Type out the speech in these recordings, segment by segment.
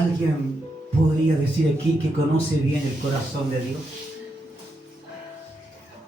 ¿Alguien podría decir aquí que conoce bien el corazón de Dios?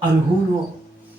¿Alguno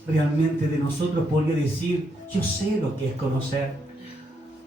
realmente de nosotros podría decir, yo sé lo que es conocer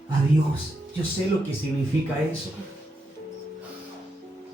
a Dios, yo sé lo que significa eso?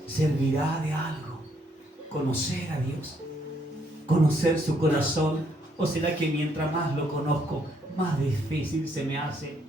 ¿Servirá de algo conocer a Dios? ¿Conocer su corazón? ¿O será que mientras más lo conozco, más difícil se me hace?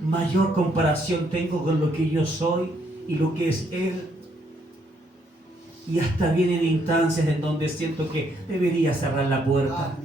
Mayor comparación tengo con lo que yo soy y lo que es Él. Y hasta vienen instancias en donde siento que debería cerrar la puerta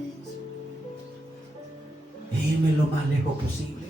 e irme lo más lejos posible.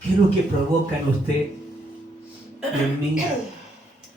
¿Qué es lo que provoca en usted y en mí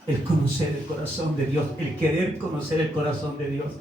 el conocer el corazón de Dios, el querer conocer el corazón de Dios?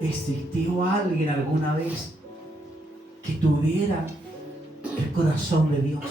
¿Existió alguien alguna vez que tuviera el corazón de Dios?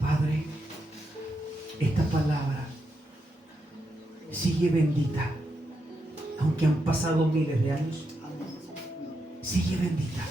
Padre, esta palabra sigue bendita, aunque han pasado miles de años, sigue bendita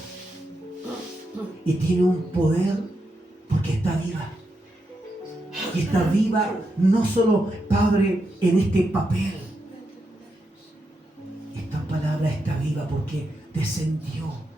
y tiene un poder porque está viva. Y está viva no solo, Padre, en este papel. Esta palabra está viva porque descendió,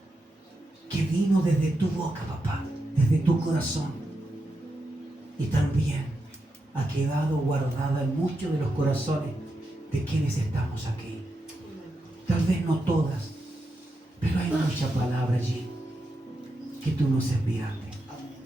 que vino desde tu boca, papá, desde tu corazón, y también ha quedado guardada en muchos de los corazones de quienes estamos aquí. Tal vez no todas, pero hay mucha palabra allí que tú nos enviaste.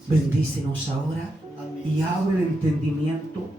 Bendícenos ahora y abre el entendimiento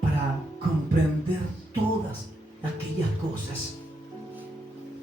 para comprender todas aquellas cosas,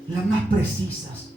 las más precisas,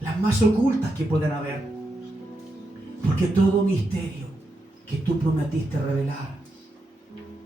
las más ocultas que puedan haber, porque todo misterio que tú prometiste revelar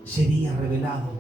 sería revelado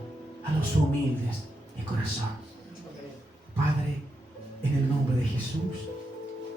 a los humildes de corazón. Padre, en el nombre de Jesús,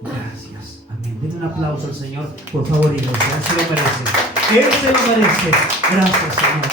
gracias. Amén. Den un aplauso al Señor, por favor, iglesia. Él se lo merece. Él se lo merece. Gracias, Señor.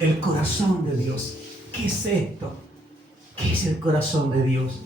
El corazón de Dios. ¿Qué es esto? ¿Qué es el corazón de Dios?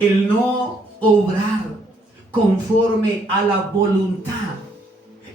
El no obrar conforme a la voluntad.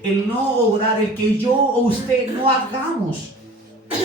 El no obrar, el que yo o usted no hagamos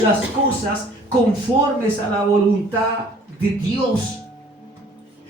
las cosas conformes a la voluntad de Dios.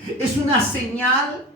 Es una señal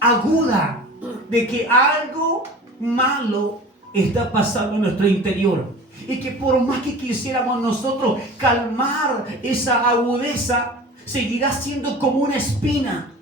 aguda de que algo malo está pasando en nuestro interior. Y que por más que quisiéramos nosotros calmar esa agudeza, seguirá siendo como una espina.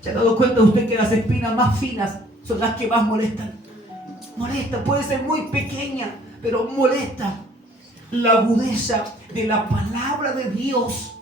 ¿Se ha dado cuenta usted que las espinas más finas son las que más molestan? Molesta, puede ser muy pequeña, pero molesta. La agudeza de la palabra de Dios,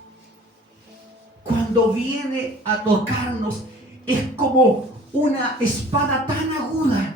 cuando viene a tocarnos, es como una espada tan aguda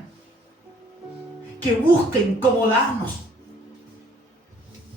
que busca incomodarnos,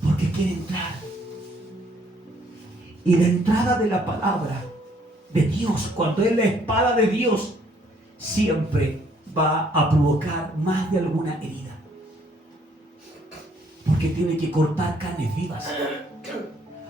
porque quiere entrar. Y la entrada de la palabra de Dios, cuando es la espada de Dios, siempre va a provocar más de alguna herida, porque tiene que cortar carnes vivas,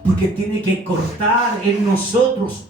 porque tiene que cortar en nosotros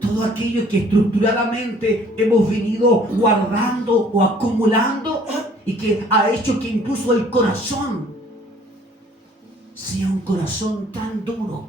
todo aquello que estructuradamente hemos venido guardando o acumulando, y que ha hecho que incluso el corazón sea un corazón tan duro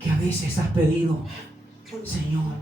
que a veces has pedido: Señor,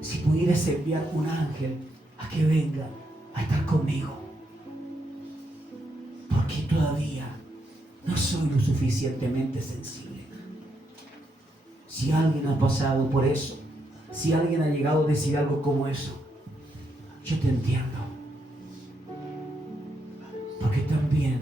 si pudieras enviar un ángel a que venga a estar conmigo, porque todavía no soy lo suficientemente sensible. Si alguien ha pasado por eso, si alguien ha llegado a decir algo como eso, yo te entiendo, porque también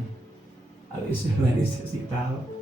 a veces lo he necesitado.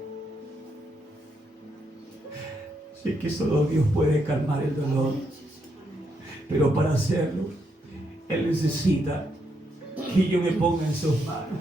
Sé que solo Dios puede calmar el dolor, pero para hacerlo, Él necesita que yo me ponga en sus manos.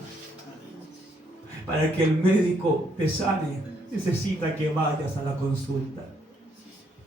Para que el médico te sane, necesita que vayas a la consulta.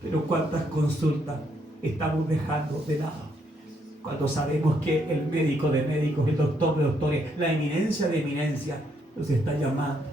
Pero ¿cuántas consultas estamos dejando de lado? Cuando sabemos que el médico de médicos, el doctor de doctores, la eminencia de eminencia nos está llamando.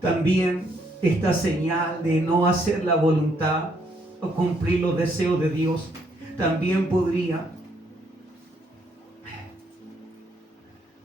También esta señal de no hacer la voluntad o cumplir los deseos de Dios también podría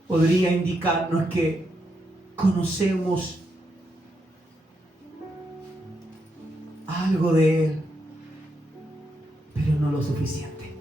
indicarnos que conocemos algo de Él, pero no lo suficiente.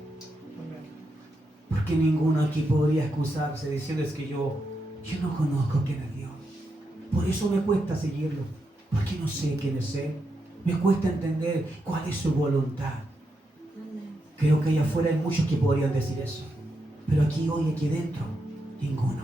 Porque ninguno aquí podría excusarse diciendo es que yo no conozco quién es Dios. Por eso me cuesta seguirlo, porque no sé quién es Él. Me cuesta entender cuál es su voluntad. Creo que allá afuera hay muchos que podrían decir eso, pero aquí hoy, aquí dentro, ninguno.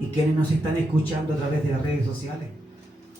Y quienes nos están escuchando a través de las redes sociales,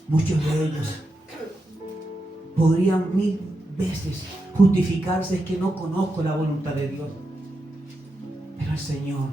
muchos de ellos podrían 1000 veces justificarse es que no conozco la voluntad de Dios. Pero el Señor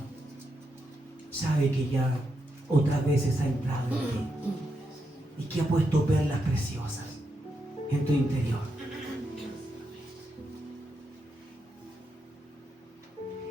sabe que ya otras veces ha entrado en ti y que ha puesto perlas preciosas en tu interior.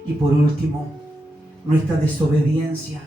Y por último, nuestra desobediencia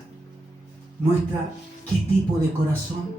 muestra qué tipo de corazón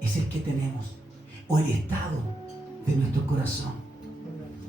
es el que tenemos o el estado de nuestro corazón.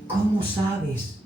¿Cómo sabes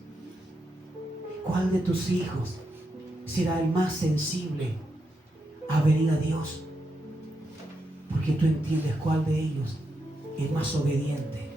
cuál de tus hijos será el más sensible a venir a Dios? Porque tú entiendes cuál de ellos es más obediente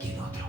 que el otro.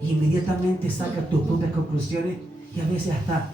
Y inmediatamente sacas tus propias conclusiones y a veces hasta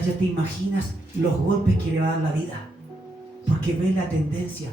ya te imaginas los golpes que le va a dar la vida. Porque ves la tendencia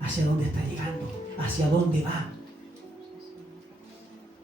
hacia dónde está llegando, hacia dónde va.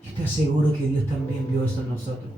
Y estoy seguro que Dios también vio eso en nosotros.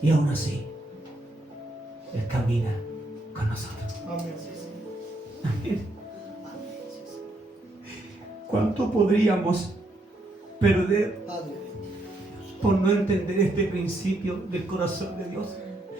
Y aún así, Él camina con nosotros. Amén. Amén. ¿Cuánto podríamos perder por no entender este principio del corazón de Dios?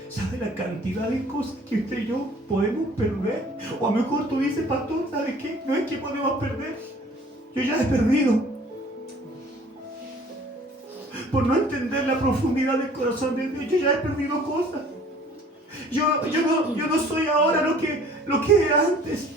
¿Sabe la cantidad de cosas que usted y yo podemos perder? O a lo mejor tú dices, pastor, ¿sabe qué? No es que podemos perder. Yo ya he perdido. Por no entender la profundidad del corazón de Dios, yo ya he perdido cosas. Yo no soy ahora lo que era antes.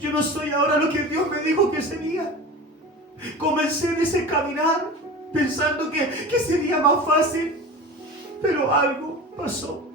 Yo no soy ahora lo que Dios me dijo que sería. Comencé en ese caminar pensando que sería más fácil, pero algo pasó.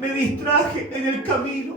Me distraje en el camino.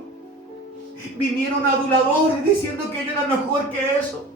Vinieron aduladores diciendo que yo era mejor que eso.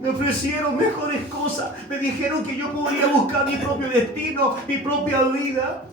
Me ofrecieron mejores cosas. Me dijeron que yo podría buscar mi propio destino, mi propia vida.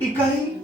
Y caí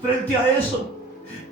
frente a eso.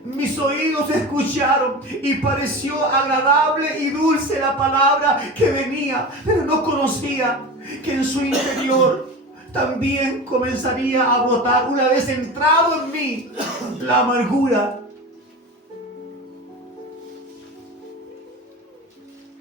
Mis oídos escucharon y pareció agradable y dulce la palabra que venía, pero no conocía que en su interior también comenzaría a brotar, una vez entrado en mí, la amargura.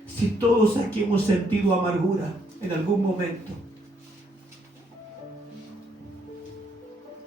Si todos aquí hemos sentido amargura en algún momento,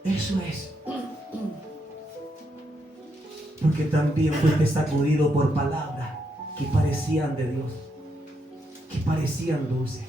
eso es porque también fuiste sacudido por palabras que parecían de Dios, que parecían dulces,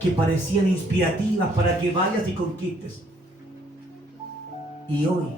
que parecían inspirativas para que vayas y conquistes. Y hoy,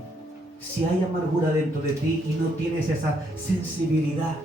si hay amargura dentro de ti y no tienes esa sensibilidad,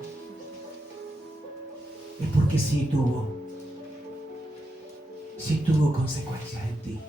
es porque sí tuvo consecuencias en ti.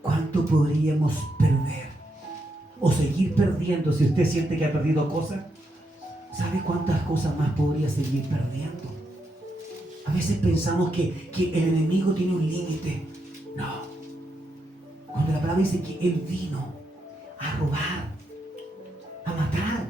¿Cuánto podríamos perder o seguir perdiendo si usted siente que ha perdido cosas? ¿Sabe cuántas cosas más podría seguir perdiendo? A veces pensamos que el enemigo tiene un límite. No. Cuando la palabra dice que Él vino a robar, a matar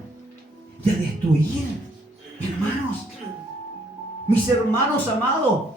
y a destruir, hermanos, mis hermanos amados,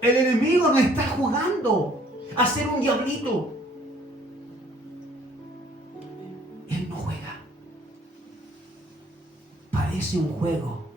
el enemigo no está jugando a ser un diablito. Él no juega. Parece un juego,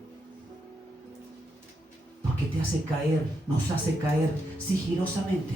porque te hace caer, nos hace caer sigilosamente,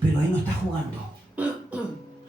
pero Él no está jugando.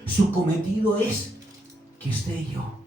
Su cometido es que usted y yo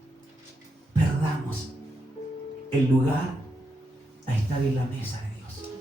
perdamos el lugar a estar en la mesa de Dios.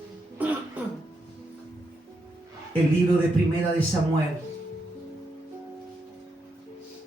El libro de Primera de Samuel,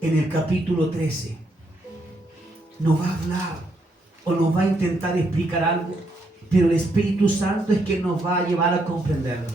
en el capítulo 13 nos va a hablar o nos va a intentar explicar algo, pero el Espíritu Santo es quien nos va a llevar a comprenderlo.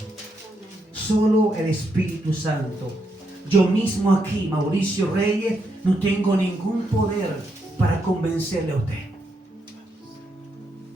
Solo el Espíritu Santo. Yo mismo aquí, Mauricio Reyes, no tengo ningún poder para convencerle a usted.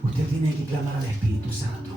Usted tiene que clamar al Espíritu Santo.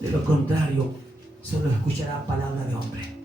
De lo contrario, solo escuchará palabra de hombre.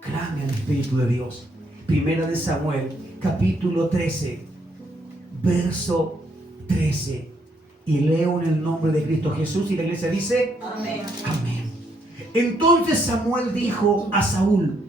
Clame al Espíritu de Dios. Primera de Samuel, capítulo 13, verso 13. Y leo en el nombre de Cristo Jesús, y la iglesia dice: amén. Amén. Entonces Samuel dijo a Saúl: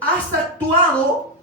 has actuado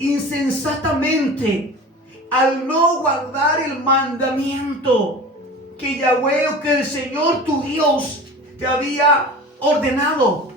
insensatamente al no guardar el mandamiento que Yahweh, o que el Señor tu Dios te había ordenado.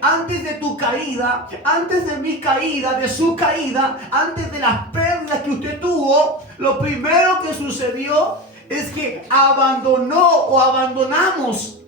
Antes de tu caída, antes de mi caída, de su caída, antes de las pérdidas que usted tuvo, lo primero que sucedió es que abandonamos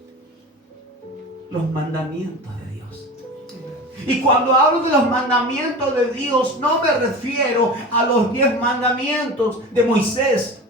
los mandamientos de Dios. Y cuando hablo de los mandamientos de Dios, no me refiero a los 10 mandamientos de Moisés.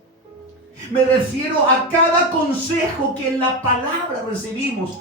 Me refiero a cada consejo que en la palabra recibimos.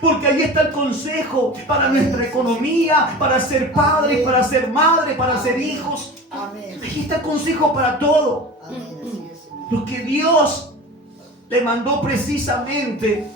Porque ahí está el consejo para nuestra economía, para ser padres, para ser madres, para ser hijos. Ahí está el consejo para todo. Lo que Dios le mandó precisamente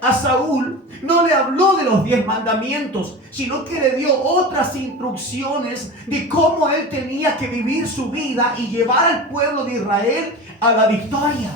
a Saúl, no le habló de los 10 mandamientos, sino que le dio otras instrucciones de cómo él tenía que vivir su vida y llevar al pueblo de Israel a la victoria.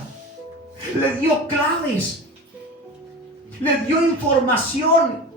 Le dio claves. Le dio información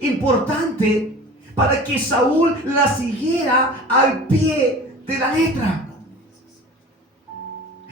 importante para que Saúl la siguiera al pie de la letra.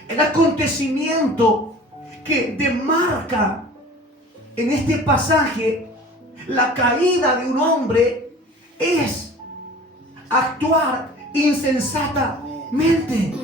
El acontecimiento que demarca en este pasaje la caída de un hombre es actuar insensatamente.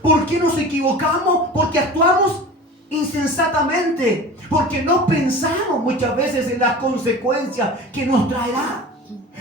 ¿Por qué nos equivocamos? Porque actuamos insensatamente, porque no pensamos muchas veces en las consecuencias que nos traerá,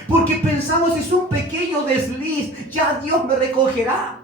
porque pensamos es un pequeño desliz, ya Dios me recogerá,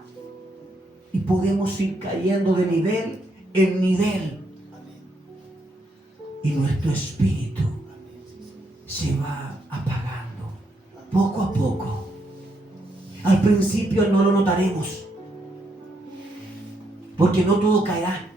y podemos ir cayendo de nivel en nivel, y nuestro espíritu se va apagando poco a poco. Al principio no lo notaremos, porque no todo caerá.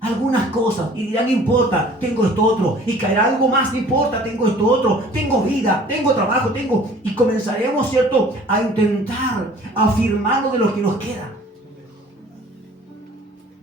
Algunas cosas, y dirán: no importa, tengo esto otro, y caerá algo más, no importa, tengo esto otro, tengo vida, tengo trabajo, y comenzaremos, ¿cierto?, a intentar afirmarnos de lo que nos queda.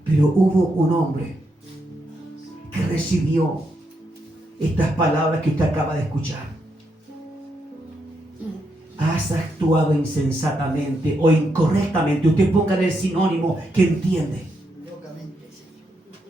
Pero hubo un hombre que recibió estas palabras que usted acaba de escuchar. Has actuado insensatamente o incorrectamente. Usted ponga el sinónimo que entiende.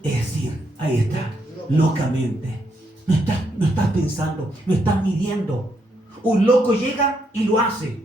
Es decir, ahí está, locamente. No estás pensando, no estás midiendo. Un loco llega y lo hace.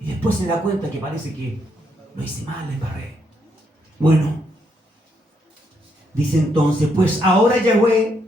Y después se da cuenta que parece que lo hice mal, le embarré. Bueno, dice entonces: pues ahora Yahweh,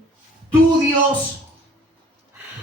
tu Dios,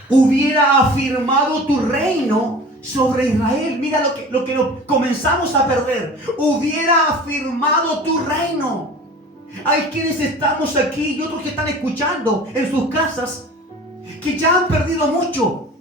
hubiera afirmado tu reino sobre Israel. Mira lo que comenzamos a perder. Hubiera afirmado tu reino. Hay quienes estamos aquí y otros que están escuchando en sus casas que ya han perdido mucho,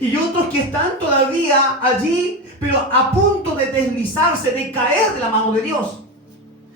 y otros que están todavía allí, pero a punto de deslizarse, de caer de la mano de Dios,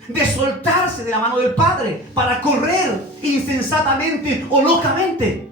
de soltarse de la mano del Padre para correr insensatamente o locamente.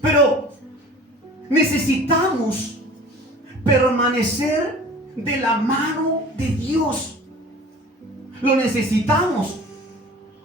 Pero necesitamos permanecer de la mano de Dios. Lo necesitamos.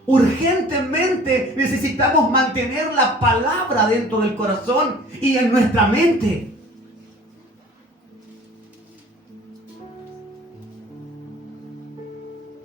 Urgentemente necesitamos mantener la palabra dentro del corazón y en nuestra mente.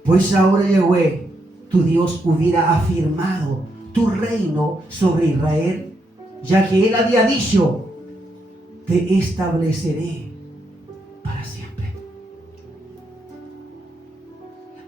Pues ahora Yahweh, tu Dios, hubiera afirmado tu reino sobre Israel, ya que Él había dicho: te estableceré para siempre.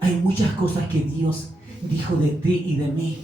Hay muchas cosas que Dios dijo de ti y de mí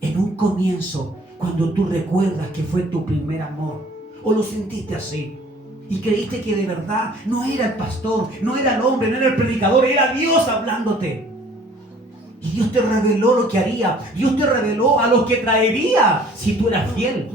en un comienzo, cuando tú recuerdas que fue tu primer amor, o lo sentiste así, y creíste que de verdad no era el pastor, no era el hombre, no era el predicador, era Dios hablándote. Y Dios te reveló lo que haría. Dios te reveló a lo que traería si tú eras fiel.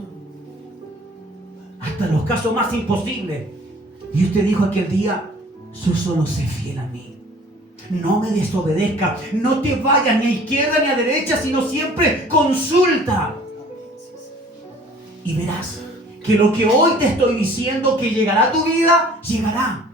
Hasta los casos más imposibles. Dios te dijo aquel día: tú solo sé fiel a mí. No me desobedezca. No te vayas ni a izquierda ni a derecha, sino siempre consulta. Y verás que lo que hoy te estoy diciendo que llegará a tu vida, llegará.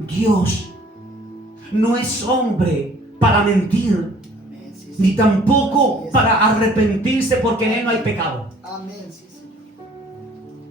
Dios no es hombre para mentir, ni tampoco para arrepentirse, porque en Él no hay pecado.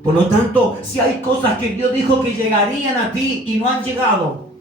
Por lo tanto, si hay cosas que Dios dijo que llegarían a ti y no han llegado,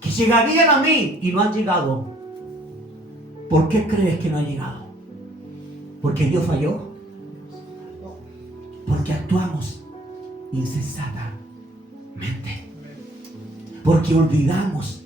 que llegarían a mí y no han llegado, ¿por qué crees que no han llegado? ¿Porque Dios falló? Porque actuamos insensatamente. Porque olvidamos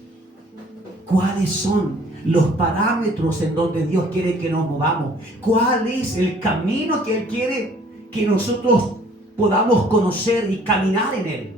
cuáles son los parámetros en donde Dios quiere que nos movamos. ¿Cuál es el camino que Él quiere que nosotros podamos conocer y caminar en Él?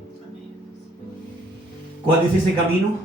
¿Cuál es ese camino?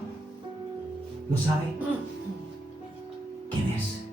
¿Lo sabe? ¿Quién es?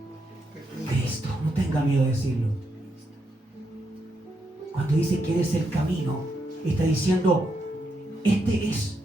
Cristo. No tenga miedo de decirlo. Cuando dice que Él es el camino, está diciendo: este es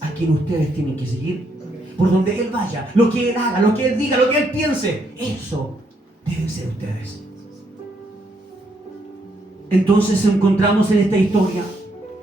a quien ustedes tienen que seguir. Por donde Él vaya, lo que Él haga, lo que Él diga, lo que Él piense, eso deben ser ustedes. Entonces encontramos en esta historia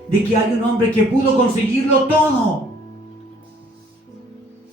de que hay un hombre que pudo conseguirlo todo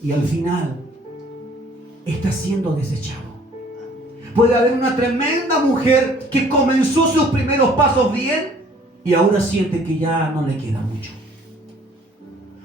y al final está siendo desechado. Puede haber una tremenda mujer que comenzó sus primeros pasos bien y ahora siente que ya no le queda mucho.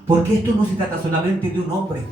Porque esto no se trata solamente de un hombre,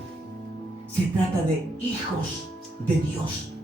se trata de hijos de Dios.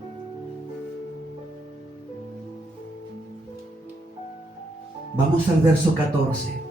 Vamos al verso 14.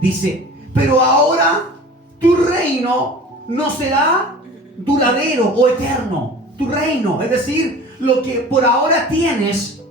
Dice: pero ahora tu reino no será duradero o eterno. Tu reino, es decir, lo que por ahora tienes,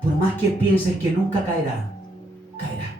por más que pienses que nunca caerá, caerá.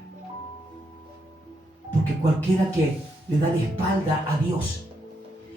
Porque cualquiera que le da la espalda a Dios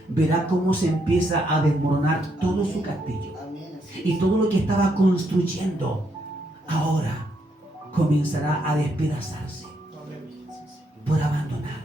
verá cómo se empieza a desmoronar todo su castillo. Y todo lo que estaba construyendo ahora comenzará a despedazarse por abandonar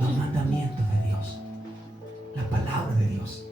los mandamientos de Dios, la palabra de Dios,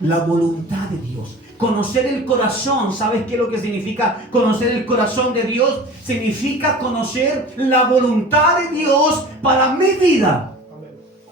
la voluntad de Dios. Conocer el corazón. ¿Sabes qué es lo que significa conocer el corazón de Dios? Significa conocer la voluntad de Dios para mi vida.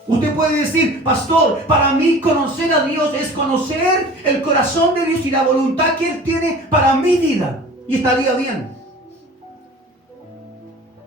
Usted puede decir: pastor, para mí conocer a Dios es conocer el corazón de Dios y la voluntad que Él tiene para mi vida. Y estaría bien.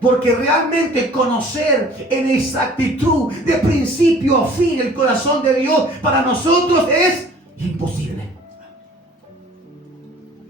Porque realmente conocer en exactitud, de principio a fin, el corazón de Dios para nosotros es imposible.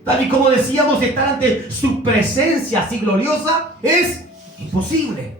Tal y como decíamos, estar ante su presencia así gloriosa es imposible.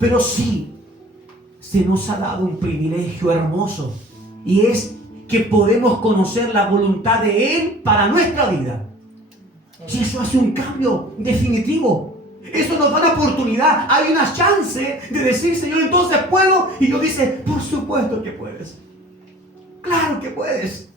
Pero sí, se nos ha dado un privilegio hermoso, y es que podemos conocer la voluntad de Él para nuestra vida. Y eso hace un cambio definitivo. Eso nos da la oportunidad, hay una chance de decir: Señor, entonces puedo. Y Dios dice: por supuesto que puedes. Claro que puedes.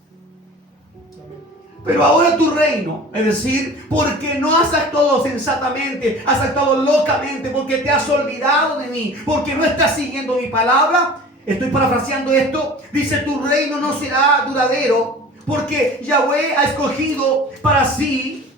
Pero ahora tu reino, es decir, porque no has actuado sensatamente, has actuado locamente, porque te has olvidado de mí, porque no estás siguiendo mi palabra. Estoy parafraseando esto. Dice: tu reino no será duradero, porque Yahweh ha escogido para sí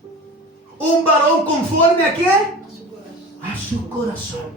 un varón conforme a ¿quién? A su corazón.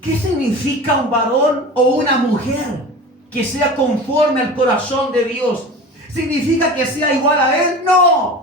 ¿Qué significa un varón o una mujer que sea conforme al corazón de Dios? ¿Significa que sea igual a Él? No,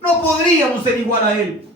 no podríamos ser igual a Él.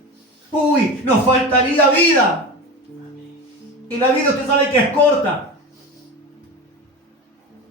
Uy, nos faltaría vida. Y la vida usted sabe que es corta.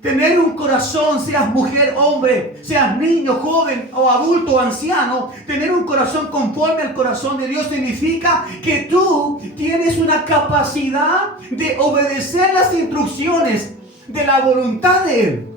Tener un corazón, seas mujer, hombre, seas niño, joven o adulto o anciano, tener un corazón conforme al corazón de Dios significa que tú tienes una capacidad de obedecer las instrucciones de la voluntad de Él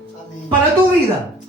para tu vida.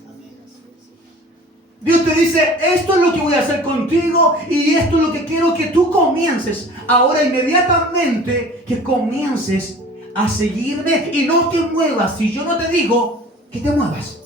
Dios te dice, esto es lo que voy a hacer contigo y esto es lo que quiero que tú comiences. Ahora inmediatamente que comiences a seguirme y no te muevas si yo no te digo que te muevas.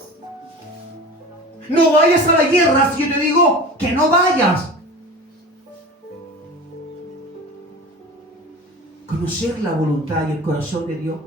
No vayas a la guerra si yo te digo que no vayas. Conocer la voluntad y el corazón de Dios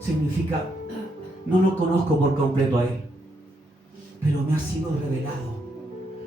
significa, no lo conozco por completo a Él, pero me ha sido revelado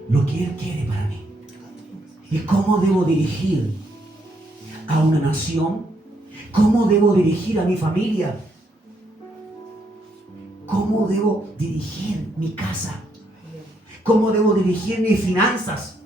lo que Él quiere para mí y cómo debo dirigir a una nación, cómo debo dirigir a mi familia, cómo debo dirigir mi casa, cómo debo dirigir mis finanzas,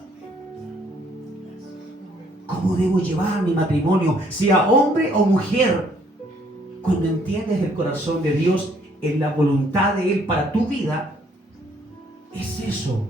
cómo debo llevar mi matrimonio, sea hombre o mujer. Cuando entiendes el corazón de Dios en la voluntad de Él para tu vida, es eso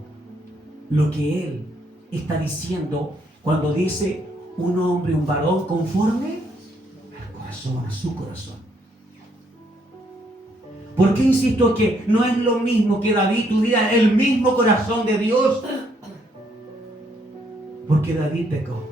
lo que Él está diciendo cuando dice un hombre, un varón conforme al corazón, a su corazón. ¿Por qué insisto que no es lo mismo que David tuviera el mismo corazón de Dios? Porque David pecó.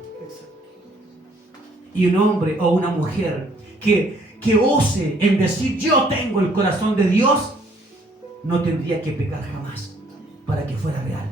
Y un hombre o una mujer que ose en decir yo tengo el corazón de Dios, no tendría que pecar jamás para que fuera real.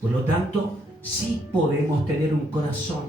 Por lo tanto, sí podemos tener un corazón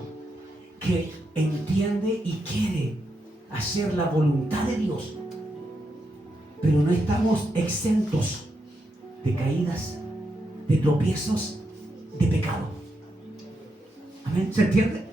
que entiende y quiere hacer la voluntad de Dios, pero no estamos exentos de caídas, de tropiezos, de pecado. ¿Amén? ¿Se entiende?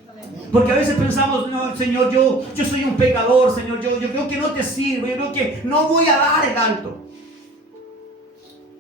Porque a veces pensamos, no, Señor, yo soy un pecador, Señor, yo creo que no te sirvo, yo creo que no voy a dar el alto.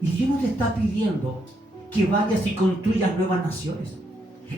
Y Dios no te está pidiendo que vayas y construyas nuevas naciones.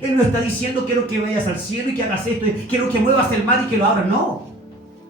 Él no está diciendo quiero que vayas al cielo y que hagas esto, quiero que muevas el mar y que lo abras. No.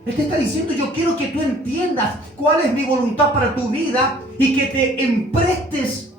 Él te está diciendo yo quiero que tú entiendas cuál es mi voluntad para tu vida y que te emprestes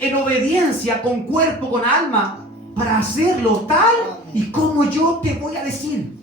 en obediencia con cuerpo, con alma, para hacerlo tal y como yo te voy a decir.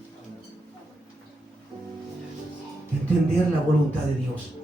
Entender la voluntad de Dios.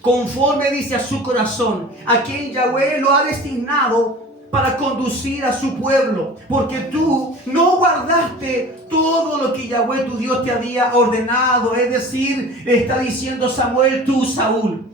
Conforme dice a su corazón, a quien Yahweh lo ha destinado para conducir a su pueblo, porque tú no guardaste todo lo que Yahweh tu Dios te había ordenado. Es decir, le está diciendo Samuel, tú Saúl,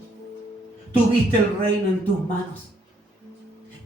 tuviste el reino en tus manos,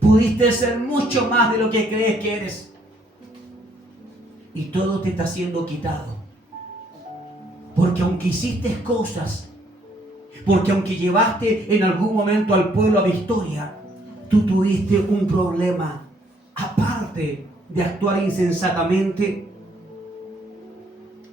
pudiste ser mucho más de lo que crees que eres, y todo te está siendo quitado, porque aunque hiciste cosas, porque aunque llevaste en algún momento al pueblo a victoria, tú tuviste un problema. Aparte de actuar insensatamente,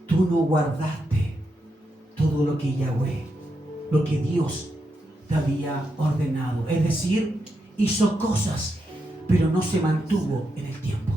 tú no guardaste todo lo que Yahweh, lo que Dios te había ordenado. Es decir, hizo cosas, pero no se mantuvo en el tiempo.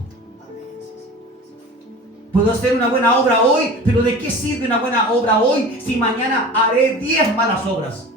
Puedo hacer una buena obra hoy, pero ¿de qué sirve una buena obra hoy si mañana haré 10 malas obras?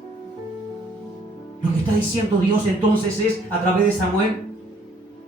Lo que está diciendo Dios entonces es, a través de Samuel,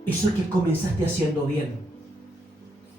eso que comenzaste haciendo bien.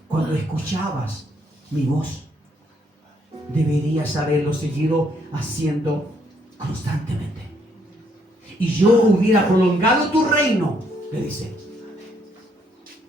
Cuando escuchabas mi voz, deberías haberlo seguido haciendo constantemente. Y yo hubiera prolongado tu reino, le dice.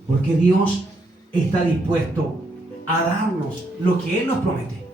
Porque Dios está dispuesto a darnos lo que Él nos promete.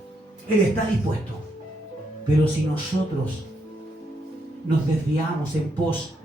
Él está dispuesto. Pero si nosotros nos desviamos en pos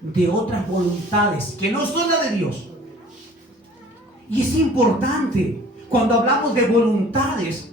de otras voluntades que no son las de Dios. Y es importante cuando hablamos de voluntades,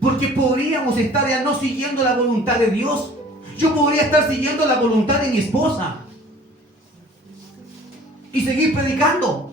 porque podríamos estar ya no siguiendo la voluntad de Dios. Yo podría estar siguiendo la voluntad de mi esposa y seguir predicando.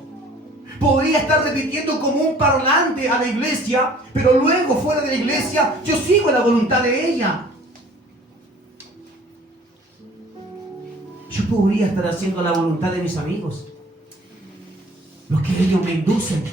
Podría estar repitiendo como un parlante a la iglesia, pero luego fuera de la iglesia yo sigo la voluntad de ella. Yo podría estar haciendo la voluntad de mis amigos, lo que ellos me inducen.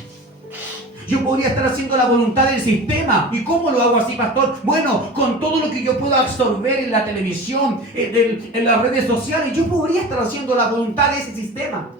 Yo podría estar haciendo la voluntad del sistema. ¿Y cómo lo hago así, pastor? Bueno, con todo lo que yo pueda absorber en la televisión, en las redes sociales, yo podría estar haciendo la voluntad de ese sistema.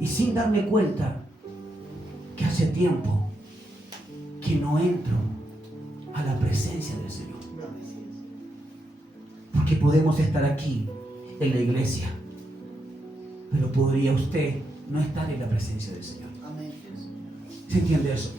Y sin darme cuenta que hace tiempo que no entro a la presencia del Señor. Porque podemos estar aquí en la iglesia, pero podría usted no estar en la presencia del Señor. ¿Se entiende eso?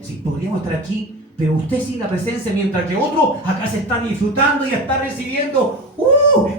Sí, podríamos estar aquí, pero usted sin la presencia, mientras que otros acá se están disfrutando y están recibiendo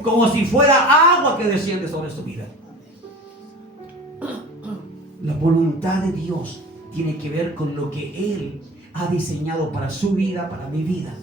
como si fuera agua que desciende sobre su vida. La voluntad de Dios tiene que ver con lo que Él ha diseñado para su vida, para mi vida.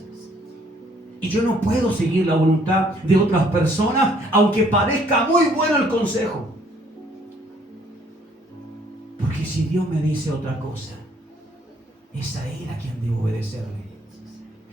Y yo no puedo seguir la voluntad de otras personas, aunque parezca muy bueno el consejo. Porque si Dios me dice otra cosa, es a Él a quien debo obedecerle.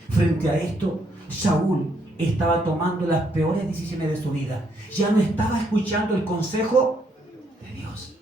Frente a esto, Saúl estaba tomando las peores decisiones de su vida. Ya no estaba escuchando el consejo de Dios.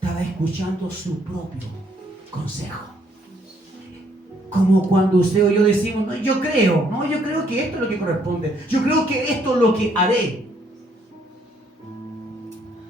Estaba escuchando su propio consejo. Como cuando usted o yo decimos, no, yo creo que esto es lo que corresponde. Yo creo que esto es lo que haré.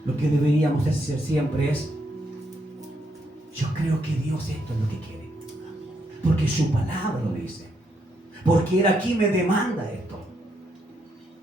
Lo que deberíamos hacer siempre es, yo creo que Dios esto es lo que quiere. Porque su palabra lo dice. Porque Él aquí me demanda esto.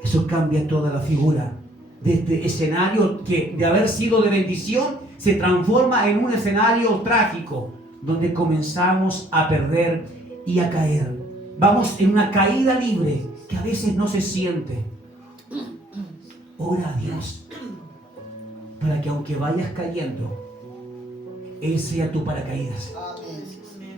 Eso cambia toda la figura de este escenario que de haber sido de bendición se transforma en un escenario trágico, donde comenzamos a perder y a caer. Vamos en una caída libre que a veces no se siente. Ora a Dios para que aunque vayas cayendo, Él sea tu paracaídas.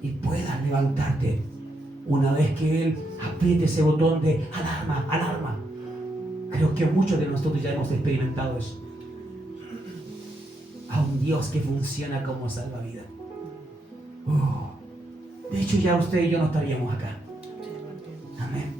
Y puedas levantarte una vez que Él apriete ese botón de alarma, alarma. Creo que muchos de nosotros ya hemos experimentado eso. A un Dios que funciona como salvavidas. De hecho, ya usted y yo no estaríamos acá. Amén.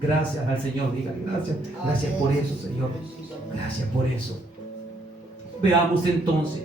Gracias al Señor. Dígale gracias. Gracias por eso, Señor. Gracias por eso. Veamos entonces.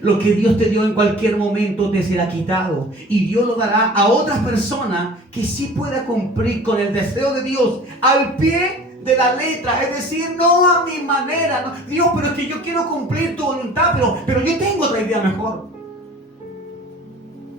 Lo que Dios te dio en cualquier momento te será quitado. Y Dios lo dará a otras personas que sí pueda cumplir con el deseo de Dios al pie de la letra, es decir, no a mi manera. No. Dios, pero es que yo quiero cumplir tu voluntad, pero yo tengo otra idea mejor.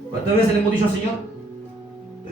¿Cuántas veces le hemos dicho al Señor?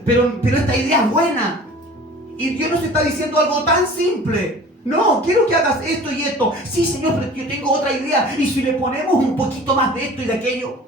Pero esta idea es buena. Y Dios nos está diciendo algo tan simple. No, quiero que hagas esto y esto. Sí, Señor, pero yo tengo otra idea. Y si le ponemos un poquito más de esto y de aquello.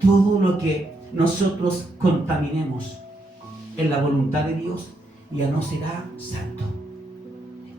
Todo lo que nosotros contaminemos en la voluntad de Dios ya no será santo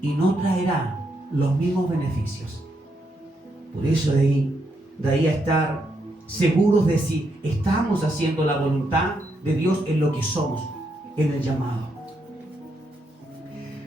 y no traerá los mismos beneficios. Por eso de ahí a estar seguros de si estamos haciendo la voluntad de Dios en lo que somos, en el llamado.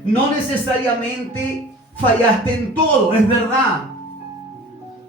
No necesariamente fallaste en todo, es verdad.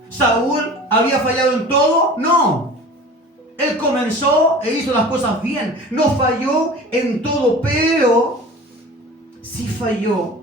¿Saúl había fallado en todo? No. Él comenzó e hizo las cosas bien. No falló en todo, pero sí falló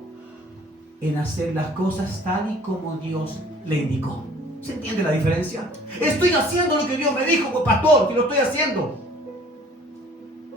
en hacer las cosas tal y como Dios le indicó. ¿Se entiende la diferencia? Estoy haciendo lo que Dios me dijo, pues, pastor, que lo estoy haciendo.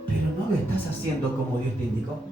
Pero no lo estás haciendo como Dios te indicó.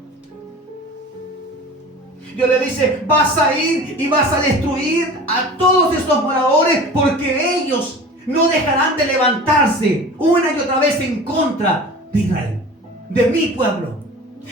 Dios le dice, vas a ir y vas a destruir a todos estos moradores porque ellos no dejarán de levantarse una y otra vez en contra de Israel, de mi pueblo.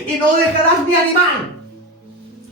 Y no dejarás ni animal.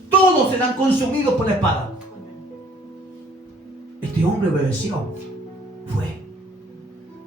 Todos serán consumidos por la espada. Este hombre obedeció. Fue.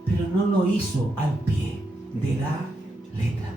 Pero no lo hizo al pie de la letra.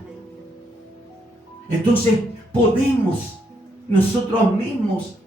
Entonces podemos nosotros mismos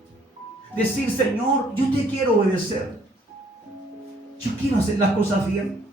decir, Señor, yo te quiero obedecer. Yo quiero hacer las cosas bien.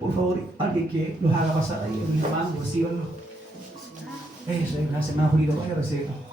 Por favor, alguien que los haga pasar ahí en mis manos, recíbanlo. Eso es, gracias, hermano Julito, vaya a recibirlo.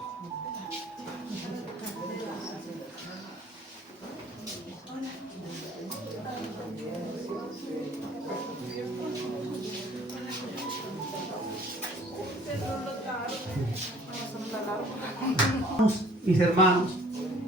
Mis hermanos,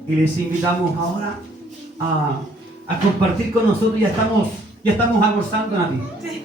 y les invitamos ahora a compartir con nosotros. Ya estamos almorzando, Nati.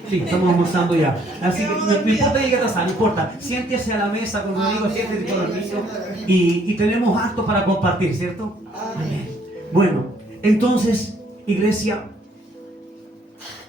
Sí, estamos almorzando ya. Así que no importa llegar a atrasar, no importa. Siéntese a la mesa con Rodrigo, siéntese con el niño. Y tenemos actos para compartir, ¿cierto? Amén. Bueno, entonces, iglesia,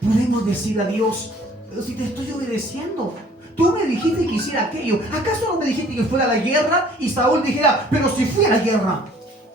podemos decir a Dios, pero si te estoy obedeciendo, tú me dijiste que hiciera aquello. ¿Acaso no me dijiste que fuera a la guerra? Y Saúl dijera, pero si fui a la guerra.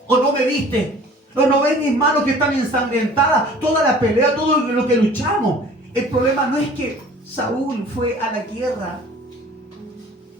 ¿O no me viste? ¿O no ves mis manos que están ensangrentadas? Toda la pelea, todo lo que luchamos. El problema no es que Saúl fue a la guerra.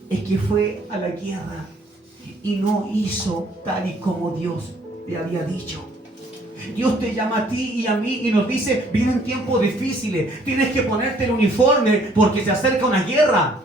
Es que fue a la guerra y no hizo tal y como Dios le había dicho. Dios te llama a ti y a mí y nos dice, vienen tiempos difíciles, tienes que ponerte el uniforme porque se acerca una guerra.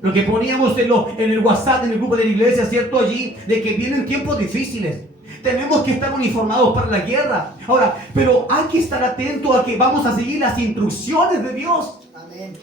Lo que poníamos en el WhatsApp, en el grupo de la iglesia, ¿cierto? Allí, de que vienen tiempos difíciles. Tenemos que estar uniformados para la guerra. Ahora, pero hay que estar atentos a que vamos a seguir las instrucciones de Dios. Amén.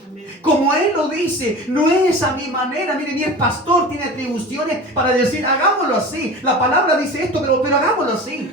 Como Él lo dice, no es a mi manera. Miren, ni el pastor tiene atribuciones para decir, hagámoslo así. La palabra dice esto, pero hagámoslo así.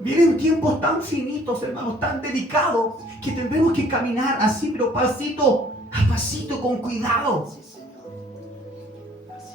Vienen tiempos tan finitos, hermanos, tan delicados, que tendremos que caminar así, pero pasito a pasito, con cuidado.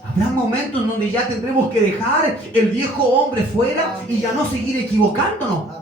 Habrá momentos donde ya tendremos que dejar el viejo hombre fuera y ya no seguir equivocándonos.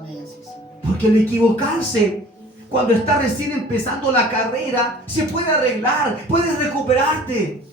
Porque el equivocarse, cuando está recién empezando la carrera, se puede arreglar, puedes recuperarte.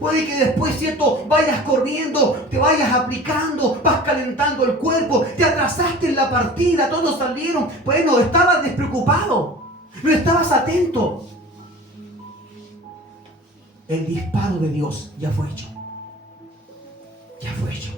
Puede que después, ¿cierto?, vayas corriendo, te vayas aplicando, vas calentando el cuerpo, te atrasaste en la partida, todos salieron. Bueno, estabas despreocupado, no estabas atento. El disparo de Dios ya fue hecho. Ya fue hecho.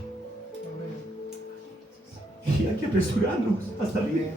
Y hay que apresurarnos a salir.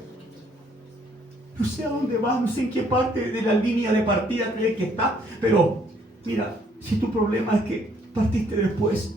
No sé a dónde vas, no sé en qué parte de la línea de partida crees que está, pero mira, si tu problema es que partiste después,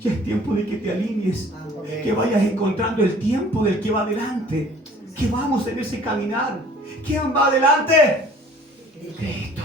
ya es tiempo de que te alinees, que vayas encontrando el tiempo del que va adelante, que vamos en ese caminar. ¿Quién va adelante? Cristo.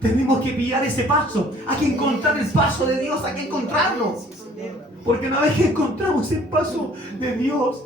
Tenemos que pillar ese paso, hay que encontrar el paso de Dios, hay que encontrarlo. Porque una vez que encontramos el paso de Dios,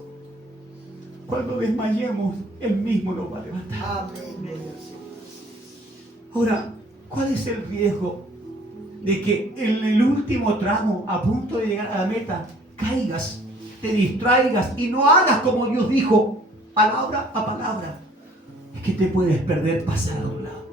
cuando desmayemos, Él mismo nos va a levantar. Ahora, ¿cuál es el riesgo de que en el último tramo, a punto de llegar a la meta, caigas, te distraigas y no hagas como Dios dijo, palabra a palabra? Es que te puedes perder pasar a un lado.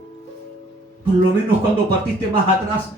Por lo menos cuando partiste más atrás,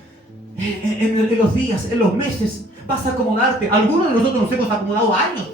en los días, en los meses, vas a acomodarte. Algunos de nosotros nos hemos acomodado años.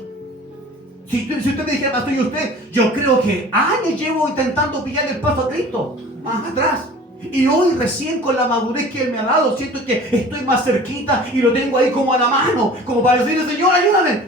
Si usted me dijera, pastor, y usted, yo creo que años llevo intentando pillar el paso a Cristo, más atrás. Y hoy recién con la madurez que Él me ha dado, siento que estoy más cerquita y lo tengo ahí como a la mano, como para decirle, Señor, ayúdame,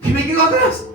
que me quedo atrás.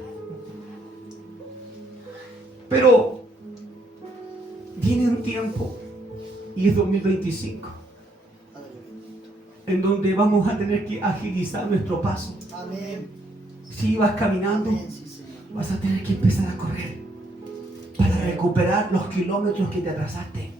Pero viene un tiempo, y es 2025, en donde vamos a tener que agilizar nuestro paso. Si vas caminando, vas a tener que empezar a correr para recuperar los kilómetros que te atrasaste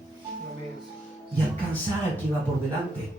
y alcanzar al que iba por delante.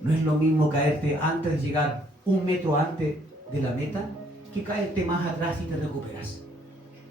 No es lo mismo caerte antes de llegar 1 metro antes de la meta que caerte más atrás y te recuperas.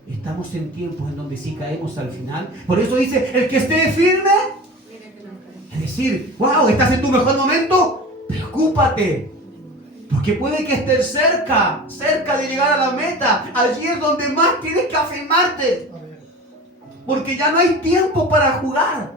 Estamos en tiempos en donde si caemos al final, por eso dice, el que esté firme, es decir, wow, estás en tu mejor momento, preocúpate, porque puede que estés cerca de llegar a la meta. Allí es donde más tienes que afirmarte, porque ya no hay tiempo para jugar.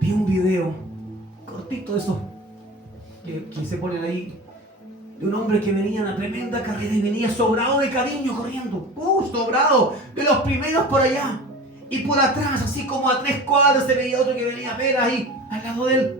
Vi un video cortito de esos que se ponen ahí, de un hombre que venía en una tremenda carrera y venía sobrado de cariño corriendo, sobrado, de los primeros por allá, y por atrás, así como a 3 cuadras, se veía otro que venía apenas ahí al lado de él.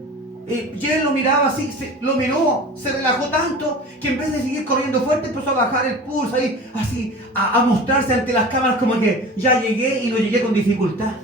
Y él lo miraba así, lo miró, se relajó tanto que en vez de seguir corriendo fuerte empezó a bajar el pulso ahí, así, a mostrarse ante las cámaras como que ya llegué y lo llegué con dificultad.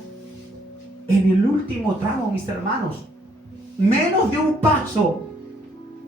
En el último tramo, mis hermanos, menos de un paso,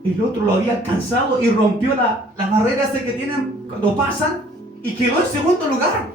el otro lo había alcanzado y rompió la barrera esa que tienen cuando pasan y quedó en segundo lugar.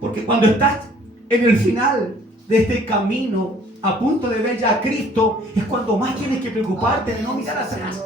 Porque cuando estás en el final de este camino, a punto de ver ya a Cristo, es cuando más tienes que preocuparte de no mirar atrás.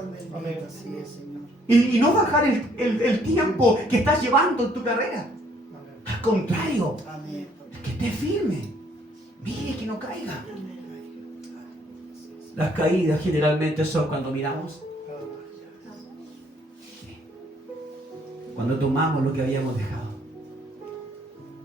Y no bajar el tiempo que estás llevando en tu carrera. Al contrario, que esté firme. Mire que no caiga. Las caídas generalmente son cuando miramos, cuando tomamos lo que habíamos dejado.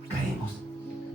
Caemos.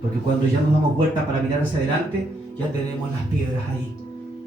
Porque cuando ya nos damos vuelta para mirar hacia adelante, ya tenemos las piedras ahí,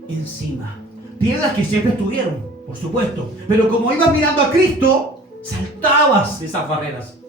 encima. Piedras que siempre estuvieron, por supuesto. Pero como ibas mirando a Cristo, saltabas esas barreras.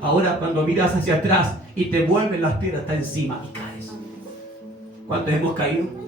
Ahora cuando miras hacia atrás y te vuelven las piedras, está encima y caes. ¿Cuántos hemos caído?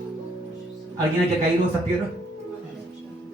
¿Alguien aquí ha caído de esas piedras?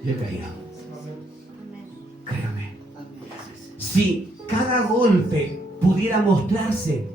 Yo he caído. Créame. Si cada golpe pudiera mostrarse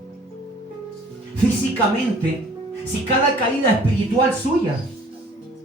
físicamente, si cada caída espiritual suya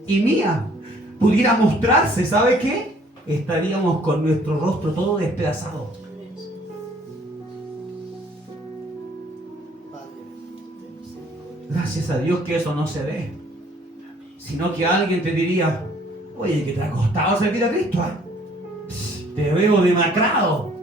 y mía pudiera mostrarse, ¿sabe qué? Estaríamos con nuestro rostro todo despedazado. Gracias a Dios que eso no se ve, sino que alguien te diría: oye, que te ha costado servir a Cristo, ¿eh? Te veo demacrado.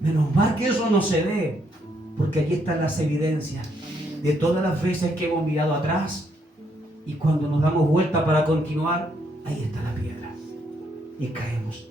Menos mal que eso no se ve, porque allí están las evidencias de todas las veces que hemos mirado atrás, y cuando nos damos vuelta para continuar, ahí está la piedra y caemos.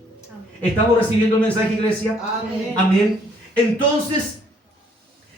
¿Estamos recibiendo el mensaje, iglesia? Amén. Amén. Entonces,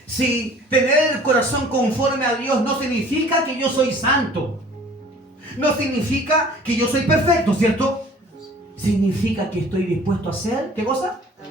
si tener el corazón conforme a Dios no significa que yo soy santo, no significa que yo soy perfecto, ¿cierto? Significa que estoy dispuesto a hacer, ¿qué cosa? La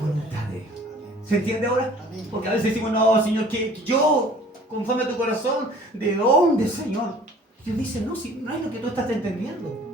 voluntad de Dios. ¿Se entiende ahora? Porque a veces decimos: no, Señor, que yo, conforme a tu corazón, ¿de dónde, Señor? Dios dice: no, si no es lo que tú estás entendiendo.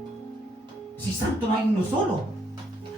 Si santo no hay uno solo,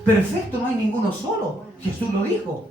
perfecto no hay ninguno solo. Jesús lo dijo.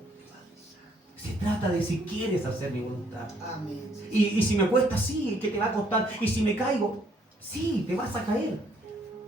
Se trata de si quieres hacer mi voluntad. Amén. Y si me cuesta, sí, que te va a costar. Y si me caigo, sí, te vas a caer.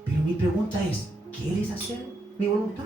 Pero mi pregunta es: ¿quieres hacer mi voluntad?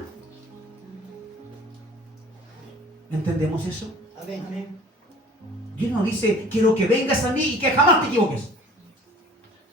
¿Entendemos eso? Amén. Dios no dice: quiero que vengas a mí y que jamás te equivoques.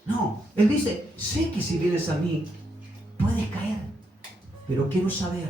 No, Él dice: sé que si vienes a mí puedes caer, pero quiero saber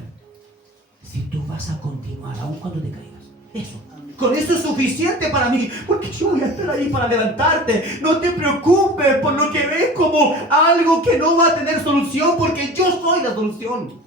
si tú vas a continuar aun cuando te caigas. Eso. Con eso es suficiente para mí, porque yo voy a estar ahí para levantarte. No te preocupes por lo que ves como algo que no va a tener solución, porque yo soy la solución.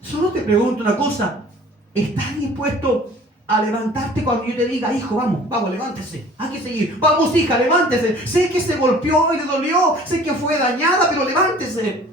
Solo te pregunto una cosa: ¿estás dispuesto a levantarte cuando yo te diga: hijo, vamos, levántese, hay que seguir? Vamos, hija, levántese. Sé que se golpeó y le dolió, sé que fue dañada, pero levántese.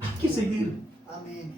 Hay que seguir. Amén.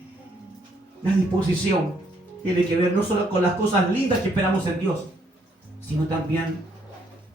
La disposición tiene que ver no solo con las cosas lindas que esperamos en Dios, sino también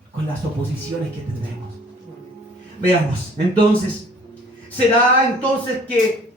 con las oposiciones que tendremos. Veamos, entonces, ¿será entonces que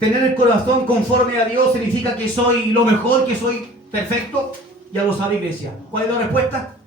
tener el corazón conforme a Dios significa que soy lo mejor, que soy perfecto? Ya lo sabe, iglesia. ¿Cuál es la respuesta?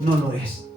No lo es.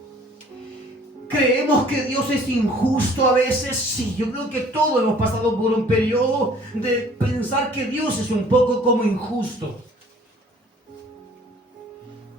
¿Creemos que Dios es injusto a veces? Sí, yo creo que todos hemos pasado por un periodo de pensar que Dios es un poco como injusto.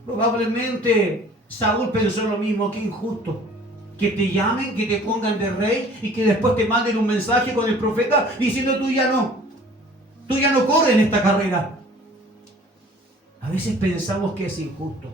Probablemente Saúl pensó lo mismo: que injusto. Que te llamen, que te pongan de rey y que después te manden un mensaje con el profeta diciendo: tú ya no corres en esta carrera. A veces pensamos que es injusto.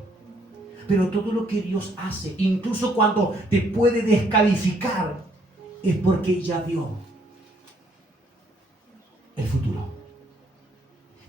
Pero todo lo que Dios hace, incluso cuando te puede descalificar, es porque ya vio el futuro.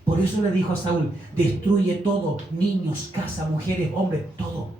Por eso le dijo a Saúl: destruye todo, niños, casa, mujeres, hombres, todo.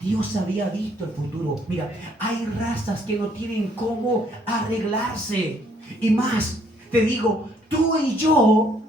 Dios había visto el futuro. Mira, hay razas que no tienen cómo arreglarse. Y más, te digo, tú y yo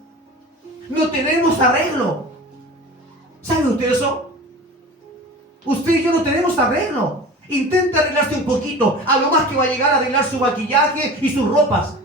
no tenemos arreglo. ¿Sabe usted eso? Usted y yo no tenemos arreglo. Intenta arreglarse un poquito. A lo más que va a llegar a arreglar su maquillaje y sus ropas.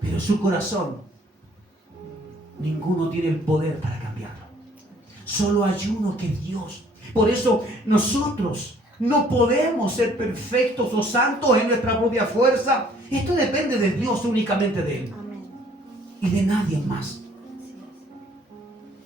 Pero su corazón, ninguno tiene el poder para cambiarlo. Solo hay uno, que es Dios. Por eso nosotros no podemos ser perfectos o santos en nuestra propia fuerza. Esto depende de Dios, únicamente de Él. Amén. Y de nadie más.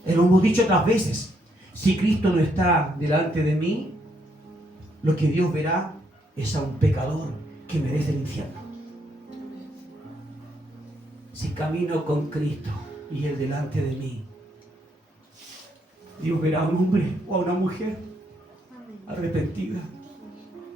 Lo hemos dicho otras veces: si Cristo no está delante de mí, lo que Dios verá es a un pecador que merece el infierno. Si camino con Cristo y Él delante de mí, Dios verá a un hombre o a una mujer arrepentida,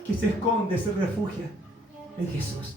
que se esconde, se refugia en Jesús.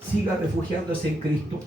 Siga refugiándose en Cristo.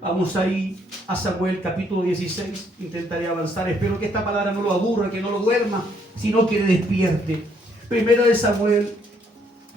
Vamos ahí a Samuel capítulo 16. Intentaré avanzar. Espero que esta palabra no lo aburra, que no lo duerma, sino que le despierte. Primero de Samuel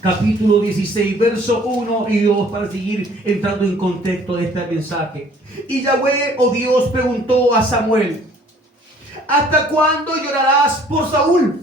capítulo 16, verso 1 y 2, para seguir entrando en contexto de este mensaje. Y Yahweh, oh Dios, preguntó a Samuel: ¿hasta cuándo llorarás por Saúl?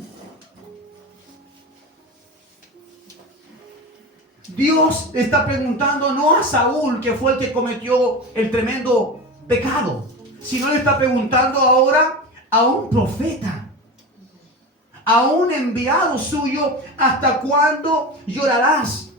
Dios está preguntando no a Saúl, que fue el que cometió el tremendo pecado, sino le está preguntando ahora a un profeta, a un enviado suyo: ¿hasta cuándo llorarás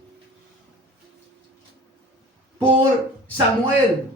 por Samuel?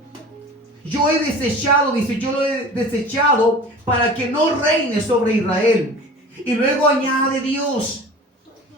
Yo he desechado, dice, yo lo he desechado para que no reine sobre Israel. Y luego añade Dios: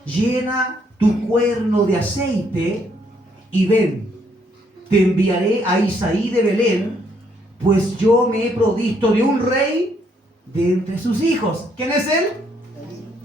llena tu cuerno de aceite y ven, te enviaré a Isaí de Belén, pues yo me he provisto de un rey de entre sus hijos. ¿Quién es él?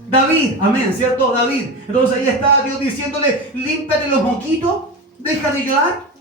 David, amén, ¿cierto? David. Entonces ahí está Dios diciéndole: límpiate los moquitos, deja de llorar,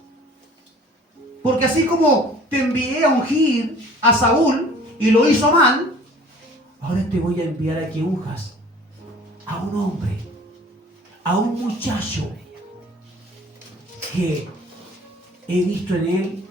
porque así como te envié a ungir a Saúl y lo hizo mal, ahora te voy a enviar a que unjas a un hombre, a un muchacho que he visto en él,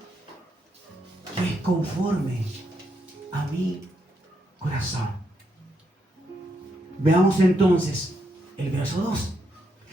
que es conforme a mi corazón. Veamos entonces el verso 2.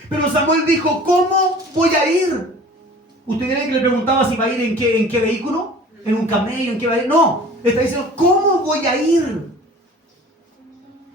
Pero Samuel dijo: ¿cómo voy a ir? ¿Usted cree que le preguntaba si va a ir en qué vehículo? ¿En un camello? ¿En qué va a ir? No, le está diciendo: ¿cómo voy a ir?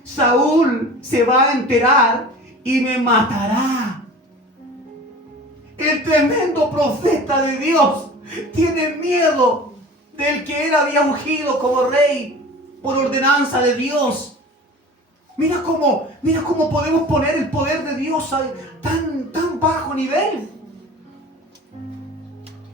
Saúl se va a enterar y me matará. El tremendo profeta de Dios tiene miedo del que él había ungido como rey por ordenanza de Dios. Mira cómo podemos poner el poder de Dios a tan bajo nivel.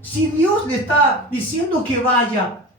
Si Dios le está diciendo que vaya,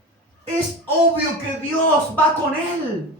es obvio que Dios va con él,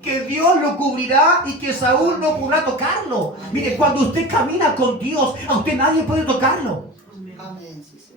que Dios lo cubrirá y que Saúl no podrá tocarlo. Mire, cuando usted camina con Dios, a usted nadie puede tocarlo.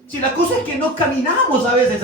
Si la cosa es que no caminamos a veces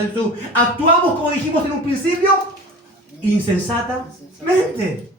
actuamos, como dijimos en un principio, insensatamente.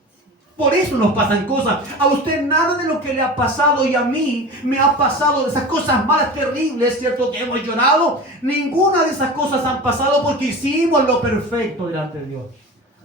Por eso nos pasan cosas. A usted nada de lo que le ha pasado y a mí me ha pasado, de esas cosas malas, terribles, ¿cierto? Que hemos llorado. Ninguna de esas cosas han pasado porque hicimos lo perfecto delante de Dios.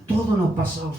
Todo nos pasó.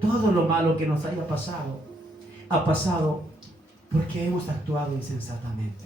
Todo lo malo que nos haya pasado, ha pasado porque hemos actuado insensatamente.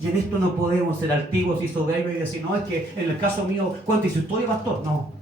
Y en esto no podemos ser altivos y soberbios y decir: no, es que en el caso mío, cuente su historia, pastor. No,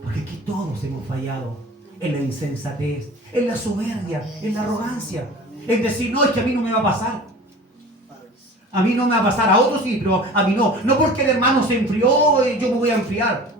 porque aquí todos hemos fallado en la insensatez, en la soberbia, en la arrogancia, en decir: no, es que a mí no me va a pasar. A mí no me va a pasar, a otros sí, pero a mí no. No porque el hermano se enfrió y yo me voy a enfriar.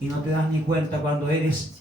Y no te das ni cuenta cuando eres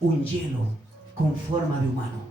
un hielo con forma de humano.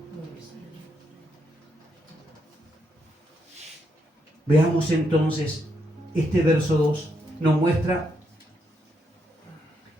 Veamos entonces, este verso 2 nos muestra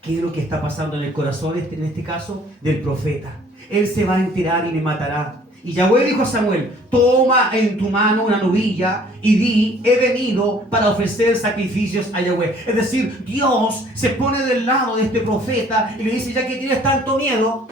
qué es lo que está pasando en el corazón, en este caso, del profeta. Él se va a enterar y le matará. Y Yahweh dijo a Samuel: toma en tu mano una novilla y di: he venido para ofrecer sacrificios a Yahweh. Es decir, Dios se pone del lado de este profeta y le dice: ya que tienes tanto miedo,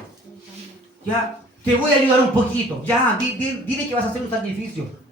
ya te voy a ayudar un poquito. Ya, dile que vas a hacer un sacrificio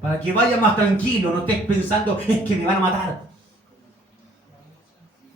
para que vaya más tranquilo, no estés pensando: es que me van a matar.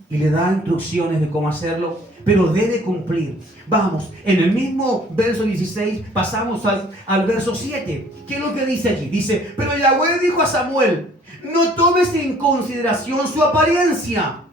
Y le da instrucciones de cómo hacerlo, pero debe cumplir. Vamos, en el mismo verso 16 pasamos al verso 7. ¿Qué es lo que dice allí? Dice: pero Yahweh dijo a Samuel: no tomes en consideración su apariencia,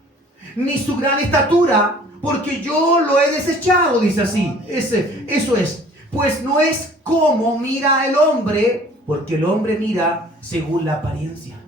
ni su gran estatura, porque yo lo he desechado. Dice así, eso es. Pues no es como mira el hombre, porque el hombre mira según la apariencia.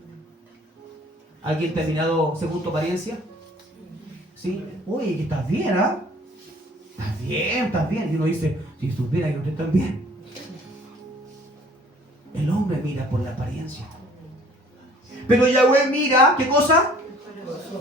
¿Alguien te ha mirado según tu apariencia? ¿Sí? Oye, que estás bien, ¿ah? Estás bien. Y uno dice: si supiera que no estoy tan bien. El hombre mira por la apariencia. Pero Yahweh mira, ¿qué cosa?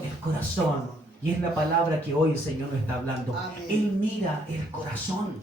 El corazón. Y es la palabra que hoy el Señor nos está hablando. Amén. Él mira el corazón.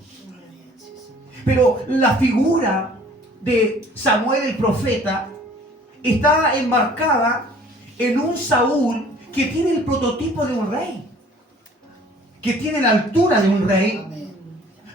Pero la figura de Samuel el profeta está enmarcada en un Saúl que tiene el prototipo de un rey, que tiene la altura de un rey,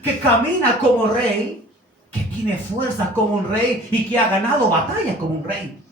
que camina como rey, que tiene fuerzas como un rey y que ha ganado batallas como un rey.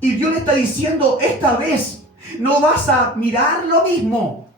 Y Dios le está diciendo, esta vez no vas a mirar lo mismo.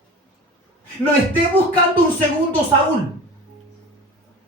No esté buscando un segundo Saúl,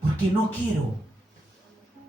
porque no quiero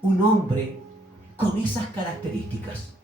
un hombre con esas características.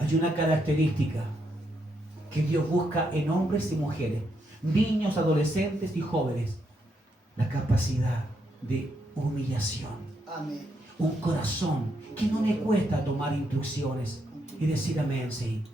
Hay una característica que Dios busca en hombres y mujeres, niños, adolescentes y jóvenes: la capacidad de humillación. Amén. Un corazón que no le cuesta tomar instrucciones y decir amén, sí.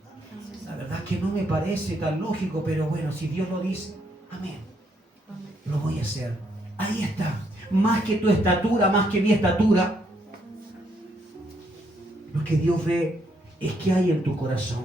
La verdad que no me parece tan lógico, pero bueno, si Dios lo dice, amén, lo voy a hacer. Ahí está. Más que tu estatura, más que mi estatura, lo que Dios ve es que hay en tu corazón.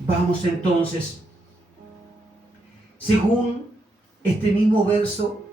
Vamos entonces, según este mismo verso,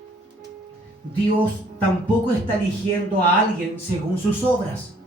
Dios tampoco está eligiendo a alguien según sus obras.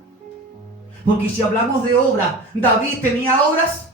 Porque si hablamos de obra, ¿David tenía obras?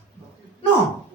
No.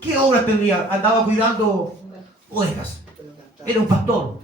¿Qué obras tenía? Andaba cuidando ovejas. Era un pastor.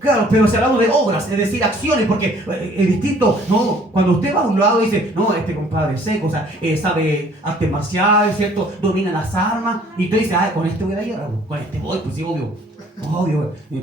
Claro, pero si hablamos de obras, es decir, acciones, porque es distinto, no, cuando usted va a un lado y dice, no, este compadre es seco, o sea, sabe arte marcial, ¿cierto? Domina las armas, y usted dice, con este voy a la guerra, con este voy, pues sí, obvio,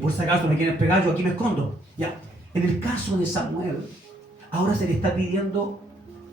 por si acaso me quieren pegar, yo aquí me escondo, ya. En el caso de Samuel, ahora se le está pidiendo,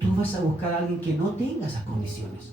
tú vas a buscar a alguien que no tenga esas condiciones,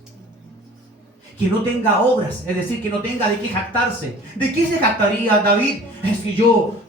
que no tenga obras, es decir, que no tenga de qué jactarse. ¿De qué se jactaría David? Es que yo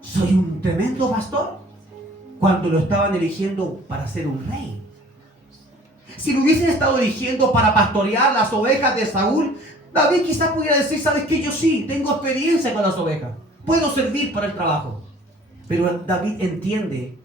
soy un tremendo pastor, cuando lo estaban eligiendo para ser un rey. Si lo hubiesen estado eligiendo para pastorear las ovejas de Saúl, David quizás pudiera decir, ¿sabes qué? Yo sí, tengo experiencia con las ovejas, puedo servir para el trabajo. Pero David entiende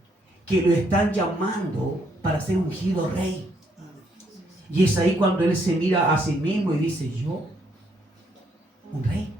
que lo están llamando para ser ungido rey. Y es ahí cuando él se mira a sí mismo y dice, ¿yo? ¿Un rey?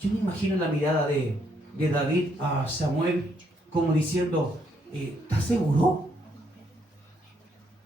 Yo me imagino la mirada de David a Samuel como diciendo, ¿estás seguro?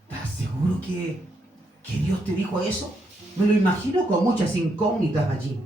¿Estás seguro que Dios te dijo eso? Me lo imagino con muchas incógnitas allí.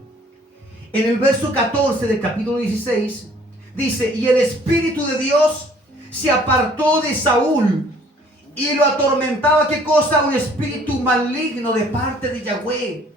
En el verso 14 del capítulo 16 dice, y el Espíritu de Dios se apartó de Saúl y lo atormentaba. ¿Qué cosa? Un espíritu maligno de parte de Yahweh,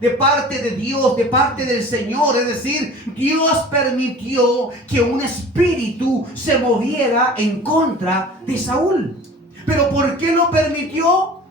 de parte de Dios, de parte del Señor. Es decir, Dios permitió que un espíritu se moviera en contra de Saúl. ¿Pero por qué lo permitió?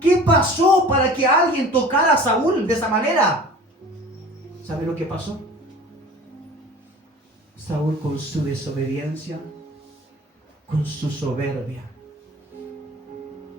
¿Qué pasó para que alguien tocara a Saúl de esa manera? ¿Sabe lo que pasó? Saúl, con su desobediencia, con su soberbia,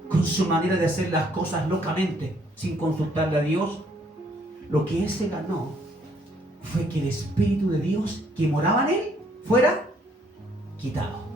con su manera de hacer las cosas locamente, sin consultarle a Dios, lo que él se ganó fue que el Espíritu de Dios que moraba en él fuera quitado.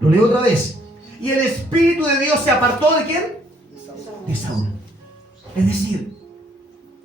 Lo leo otra vez. Y el Espíritu de Dios se apartó ¿de quién? De Saúl. Es decir,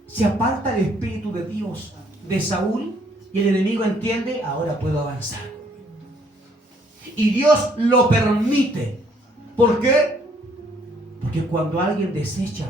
se aparta el Espíritu de Dios de Saúl y el enemigo entiende, ahora puedo avanzar. Y Dios lo permite. ¿Por qué? Porque cuando alguien desecha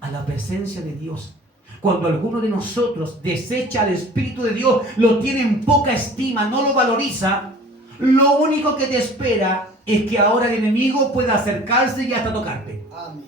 a la presencia de Dios, cuando alguno de nosotros desecha al Espíritu de Dios, lo tiene en poca estima, no lo valoriza, lo único que te espera es que ahora el enemigo pueda acercarse y hasta tocarte. Amén.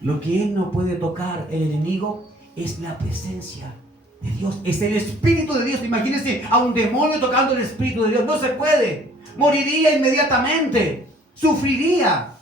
Lo que él no puede tocar, el enemigo, es la presencia de Dios. Es el Espíritu de Dios. Imagínense a un demonio tocando el Espíritu de Dios. No se puede. Moriría inmediatamente. Sufriría.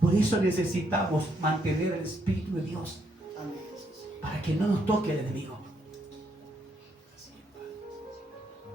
Por eso necesitamos mantener el Espíritu de Dios. Amén. Para que no nos toque el enemigo.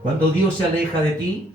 Cuando Dios se aleja de ti,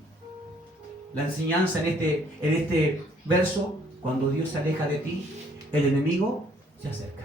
la enseñanza en este verso, cuando Dios se aleja de ti, el enemigo se acerca.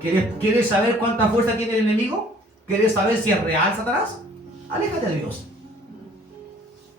¿Quieres saber cuánta fuerza tiene el enemigo? ¿Quieres saber si es real Satanás? Aléjate de Dios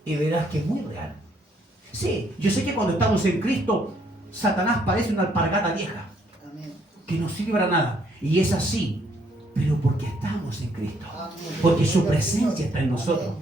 y verás que es muy real. Sí, yo sé que cuando estamos en Cristo, Satanás parece una alpargata vieja. Amén. Que no sirve para nada. Y es así, pero porque estamos en Cristo. Porque su presencia está en nosotros.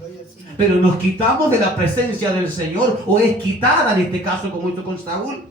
Pero nos quitamos de la presencia del Señor, o es quitada en este caso, como hizo con Saúl.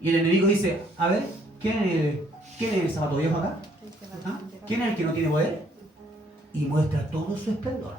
Y el enemigo dice, a ver, ¿quién es el zapato viejo acá? ¿Ah? ¿Quién es el que no tiene poder? Y muestra todo su esplendor.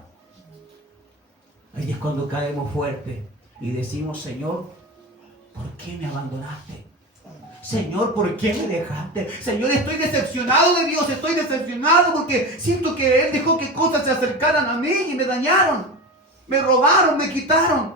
Ahí es cuando caemos fuerte y decimos, Señor, ¿por qué me abandonaste? Señor, ¿por qué me dejaste? Señor, estoy decepcionado de Dios, estoy decepcionado porque siento que Él dejó que cosas se acercaran a mí y me dañaron, me robaron, me quitaron.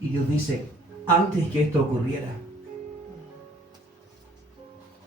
Y Dios dice, antes que esto ocurriera,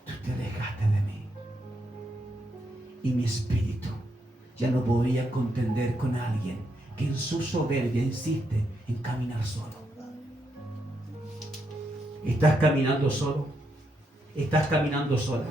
tú te alejaste de mí. Y mi espíritu ya no podía contender con alguien que en su soberbia insiste en caminar solo. ¿Estás caminando solo? ¿Estás caminando sola?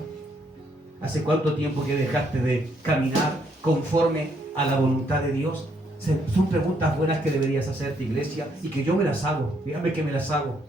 ¿Hace cuánto tiempo que dejaste de caminar conforme a la voluntad de Dios? Son preguntas buenas que deberías hacerte, iglesia, y que yo me las hago. Dígame que me las hago.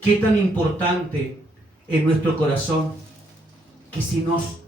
¿Qué tan importante es nuestro corazón que si nos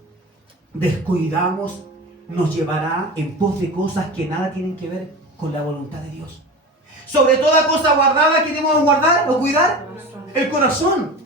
descuidamos nos llevará en pos de cosas que nada tienen que ver con la voluntad de Dios? Sobre toda cosa guardada, ¿qué debemos guardar o cuidar? El corazón.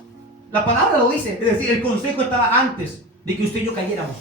La palabra lo dice. Es decir, el consejo estaba antes de que usted y yo cayéramos.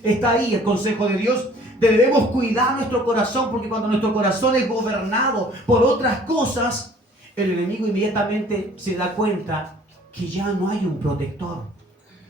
Está ahí el consejo de Dios. Debemos cuidar nuestro corazón, porque cuando nuestro corazón es gobernado por otras cosas, el enemigo inmediatamente se da cuenta que ya no hay un protector,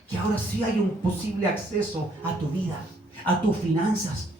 que ahora sí hay un posible acceso a tu vida, a tus finanzas,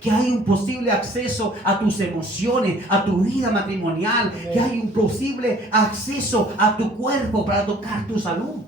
que hay un posible acceso a tus emociones, a tu vida matrimonial, que hay un posible acceso a tu cuerpo para tocar tu salud.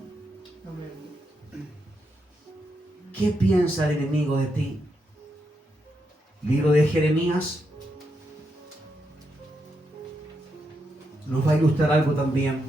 ¿Qué piensa el enemigo de ti? Libro de Jeremías nos va a ilustrar algo también.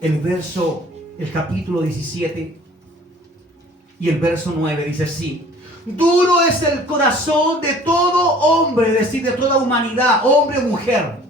El capítulo 17 y el verso 9 dice así: duro es el corazón de todo hombre, es decir, de toda humanidad, hombre o mujer.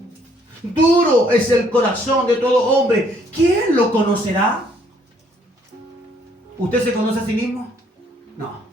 Duro es el corazón de todo hombre. ¿Quién lo conocerá? ¿Usted se conoce a sí mismo? No.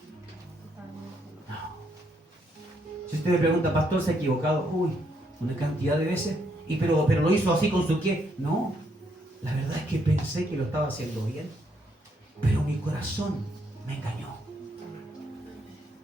Si usted me pregunta, pastor, ¿se ha equivocado? Uy, una cantidad de veces. Pero lo hizo así con su qué. No, la verdad es que pensé que lo estaba haciendo bien, pero mi corazón me engañó.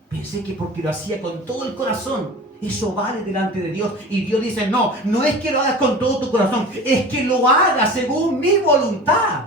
Pensé que porque lo hacía con todo el corazón, eso vale delante de Dios. Y Dios dice, no es que lo hagas con todo tu corazón, es que lo hagas según mi voluntad.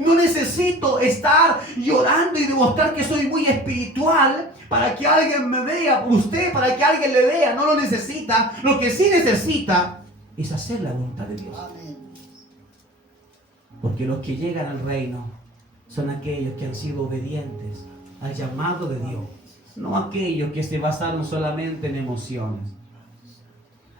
No necesito estar llorando y demostrar que soy muy espiritual para que alguien me vea, usted para que alguien le vea. No lo necesita. Lo que sí necesita es hacer la voluntad de Dios. Porque los que llegan al reino son aquellos que han sido obedientes al llamado de Dios, no aquellos que se basaron solamente en emociones.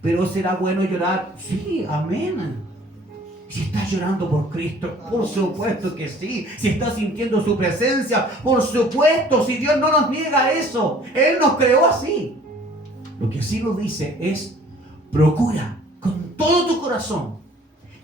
Pero ¿será bueno llorar? Sí, amén. Si estás llorando por Cristo, por supuesto que sí. Si estás sintiendo su presencia, por supuesto. Si Dios no nos niega eso, Él nos creó así. Lo que sí nos dice es: procura con todo tu corazón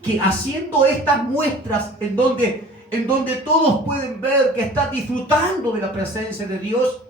que haciendo estas muestras en donde todos pueden ver que estás disfrutando de la presencia de Dios,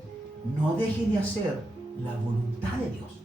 no dejes de hacer la voluntad de Dios.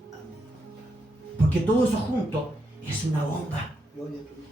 Porque todo eso junto es una bomba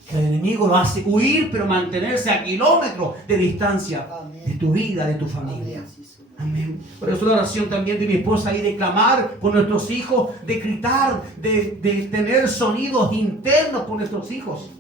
que el enemigo lo hace huir, pero mantenerse a kilómetros de distancia de tu vida, de tu familia. Amén. Por eso la oración también de mi esposa y de clamar por nuestros hijos, de gritar, de tener sonidos internos por nuestros hijos.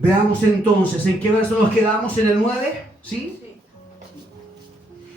Veamos entonces, ¿en qué verso nos quedamos? ¿En el 9? ¿Sí?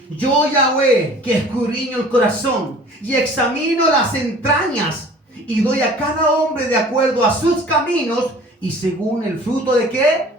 Yo, Yahweh, que escudriño el corazón y examino las entrañas, y doy a cada hombre de acuerdo a sus caminos y según el fruto de ¿qué?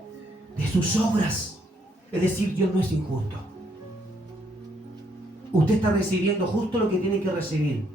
De sus obras. Es decir, Dios no es injusto. Usted está recibiendo justo lo que tiene que recibir.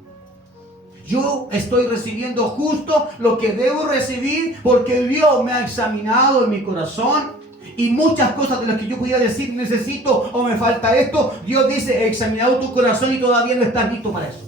Yo estoy recibiendo justo lo que debo recibir, porque Dios me ha examinado en mi corazón. Y muchas cosas de las que yo podía decir, necesito o me falta esto, Dios dice, he examinado tu corazón y todavía no estás listo para eso.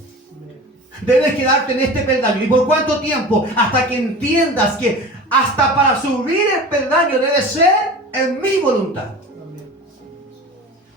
Debes quedarte en este peldaño. ¿Y por cuánto tiempo? Hasta que entiendas que hasta para subir el peldaño debe ser en mi voluntad.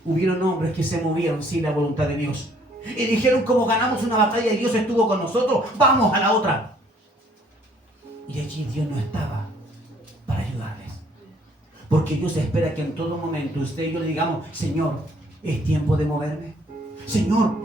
Hubieron hombres que se movieron sin la voluntad de Dios y dijeron: como ganamos una batalla y Dios estuvo con nosotros, vamos a la otra. Y allí Dios no estaba para ayudarles, porque Dios espera que en todo momento usted y yo le digamos: Señor, es tiempo de moverme. Señor,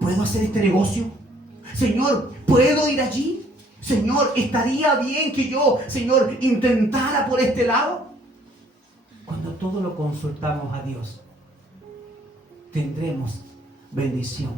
¿puedo hacer este negocio? Señor, ¿puedo ir allí? Señor, ¿estaría bien que yo, Señor, intentara por este lado? Cuando todo lo consultamos a Dios, tendremos bendición.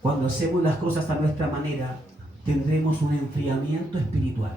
Cuando hacemos las cosas a nuestra manera, tendremos un enfriamiento espiritual.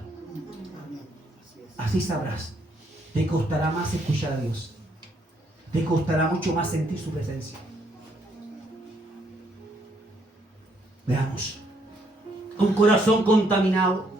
Así sabrás. Te costará más escuchar a Dios. Te costará mucho más sentir su presencia. Veamos. Un corazón contaminado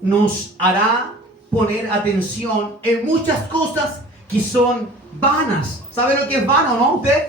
nos hará poner atención en muchas cosas que son vanas. ¿Sabe lo que es vano, no? ¿Usted?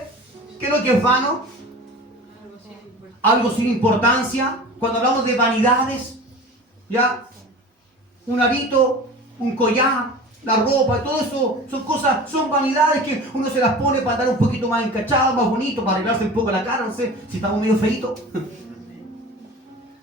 ¿Qué es lo que es vano? Algo sin importancia. Cuando hablamos de vanidades, ¿ya? Un arito, un collar, la ropa, todo eso son cosas, son vanidades que uno se las pone para estar un poquito más encachado, más bonito, para arreglarse un poco la cara, no sé, si estamos medio feitos.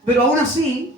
Pero aún así,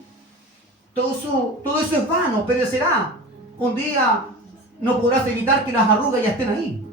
todo eso es vano, perecerá. Un día no podrás evitar que las arrugas ya estén ahí.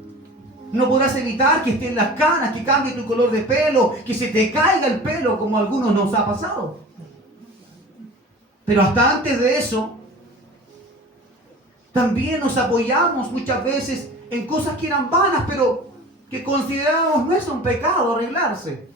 No podrás evitar que estén las canas, que cambie tu color de pelo, que se te caiga el pelo, como a algunos nos ha pasado. Pero hasta antes de eso, también nos apoyamos muchas veces en cosas que eran vanas, pero que consideramos no es un pecado arreglarse.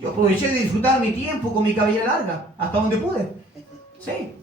Yo aproveché de disfrutar mi tiempo con mi cabellera larga, hasta donde pude. Sí.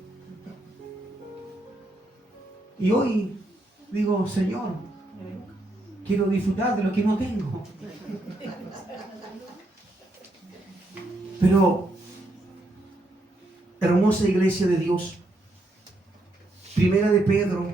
Y hoy digo: Señor, quiero disfrutar de lo que no tengo. Pero, hermosa iglesia de Dios, Primera de Pedro,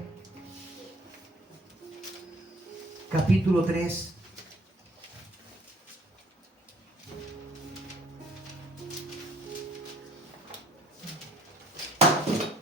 capítulo 3.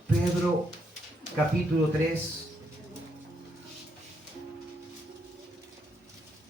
Pedro, capítulo 3.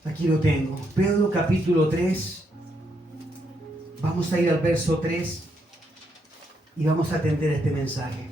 Aquí lo tengo. Pedro, capítulo 3. Vamos a ir al verso 3 y vamos a atender este mensaje.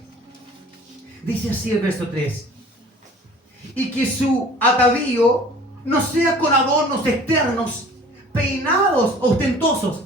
Dice así el verso 3: y que su atavío no sea con adornos externos, peinados ostentosos.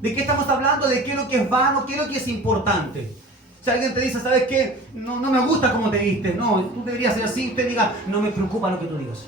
¿De qué estamos hablando? ¿De qué es lo que es vano? ¿Qué es lo que es importante? Si alguien te dice: ¿sabes qué? No me gusta cómo te viste. No, tú deberías ser así. Usted diga: no me preocupa lo que tú digas.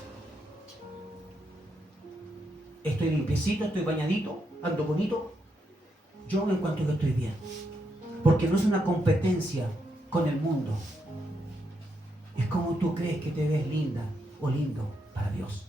Estoy limpiecito, estoy bañadito, ando bonito. Yo me encuentro que estoy bien. Porque no es una competencia con el mundo. Es como tú crees que te ves linda o lindo para Dios.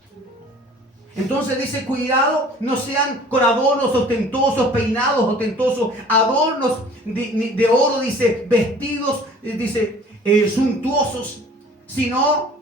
Entonces dice: cuidado, no sean con adornos ostentosos, peinados ostentosos, adornos de oro, dice, vestidos, dice, suntuosos, sino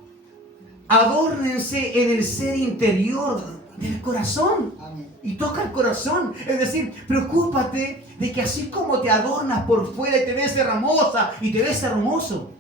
adórnense en el ser interior del corazón. Y toca el corazón. Es decir, preocúpate de que así como te adornas por fuera y te ves hermosa y te ves hermoso.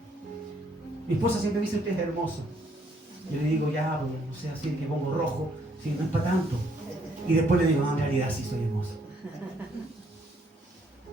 Mi esposa siempre dice: usted es hermoso. Yo le digo: ya, no sé, así que pongo rojo. Sí, no es para tanto. Y después le digo: no, en realidad sí soy hermoso.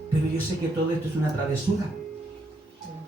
Pero yo sé que todo esto es una travesura.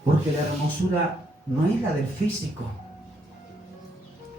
Porque la hermosura no es la del físico.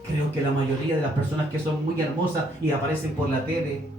Creo que la mayoría de las personas que son muy hermosas y aparecen por la tele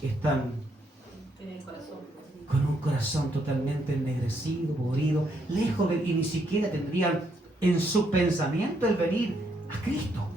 están con un corazón totalmente ennegrecido, podrido, lejos de, y ni siquiera tendrían en su pensamiento el venir a Cristo.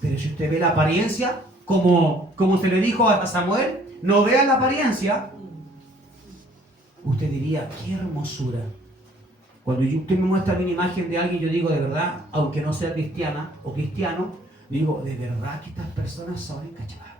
Pero si usted ve la apariencia, como se le dijo a Samuel, no vean la apariencia, usted diría: qué hermosura. Cuando usted me muestra una imagen de alguien, yo digo: de verdad, aunque no sea cristiana o cristiano, digo: de verdad que estas personas son encachadas.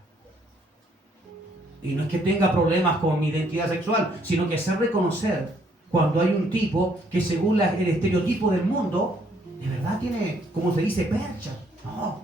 Y no es que tenga problemas con mi identidad sexual, sino que sé reconocer cuando hay un tipo que, según el estereotipo del mundo, de verdad tiene, como se dice, percha. No.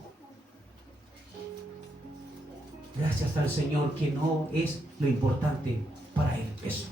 Gracias al Señor que no es lo importante para Él eso,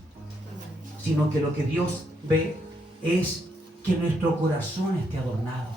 sino que lo que Dios ve, es que nuestro corazón esté adornado.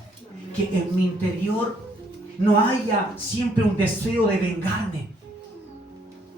Que en mi interior no haya siempre un deseo de vengarme.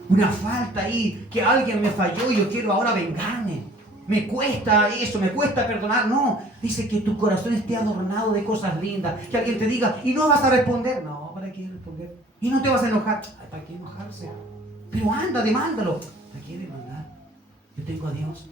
Una falta ahí, que alguien me falló y yo quiero ahora vengarme. Me cuesta eso, me cuesta perdonar. No, dice que tu corazón esté adornado de cosas lindas. Que alguien te diga, y no vas a responder. No, ¿para qué responder? Y no te vas a enojar. Ay, ¿para qué enojarse? Pero anda, demándalo. ¿Para qué demandar? Yo tengo a Dios.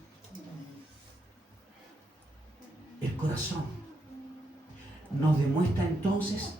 El corazón nos demuestra entonces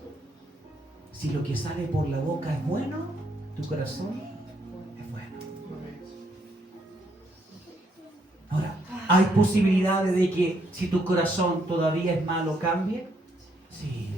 si lo que sale por la boca es bueno, tu corazón es bueno. Ahora, ¿hay posibilidades de que si tu corazón todavía es malo cambie? Sí,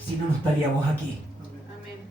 si no, no estaríamos aquí.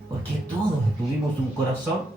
Porque todos tuvimos un corazón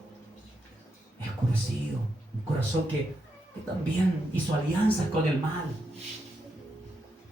escurecido, un corazón que también hizo alianzas con el mal.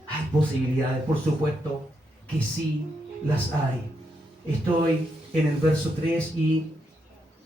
Hay posibilidades, por supuesto que sí las hay. Estoy en el verso 3 y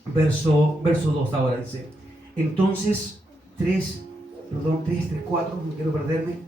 verso 2 ahora dice. Entonces, 3, 4, no quiero perderme.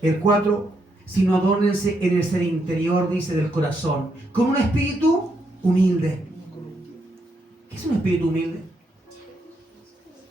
El 4, sino adórnense en el ser interior, dice, del corazón, con un espíritu humilde. ¿Qué es un espíritu humilde?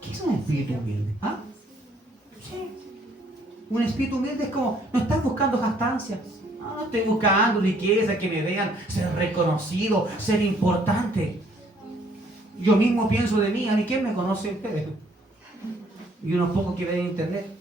¿Qué es un espíritu humilde? ¿Ah? Sí. Un espíritu humilde es como, no estás buscando jactancia. No estoy buscando riqueza, que me vean, ser reconocido, ser importante. Yo mismo pienso de mí, ¿a mí quién me conoce ustedes? Y unos pocos que ven en internet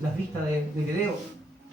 las vistas de video.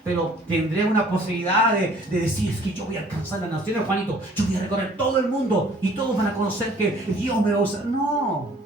Pero tendré una posibilidad de decir, es que yo voy a alcanzar las naciones, Juanito, yo voy a recorrer todo el mundo y todos van a conocer que Dios me va a usar. No.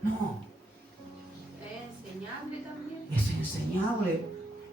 No. Es enseñable también. Es enseñable.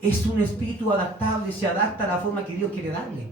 Es un espíritu adaptable, se adapta a la forma que Dios quiere darle.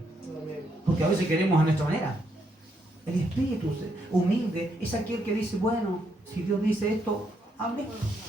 Porque a veces queremos a nuestra manera. El espíritu humilde es aquel que dice, bueno, si Dios dice esto, amén.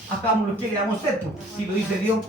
Hagamos lo que queramos hacer. Si lo dice Dios.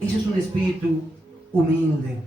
Ese es un espíritu humilde.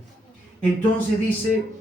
Entonces dice,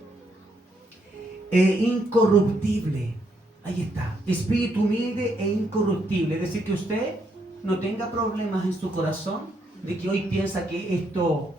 incorruptible. Ahí está. Espíritu humilde e incorruptible. Es decir, que usted no tenga problemas en su corazón de que hoy piensa que esto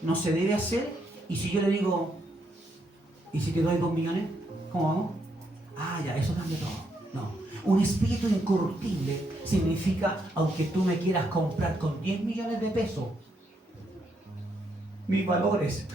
no se debe hacer. Y si yo le digo, ¿y si te doy 2 millones? ¿Cómo vamos? Ah, ya, eso cambia todo. No. Un espíritu incorruptible significa, aunque tú me quieras comprar con 10 millones de pesos, mis valores,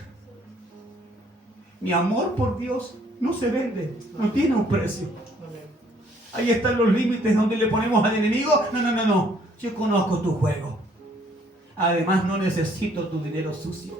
mi amor por Dios no se vende, no tiene un precio. Ahí están los límites donde le ponemos al enemigo. No. Yo conozco tu juego. Además, no necesito tu dinero sucio.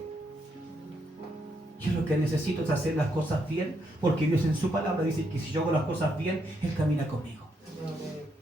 Yo lo que necesito es hacer las cosas bien, porque Dios en su palabra dice que si yo hago las cosas bien, Él camina conmigo.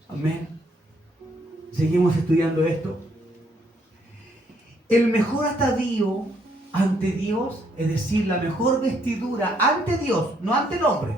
Amén. Seguimos estudiando esto. El mejor atavío ante Dios, es decir, la mejor vestidura ante Dios, no ante el hombre,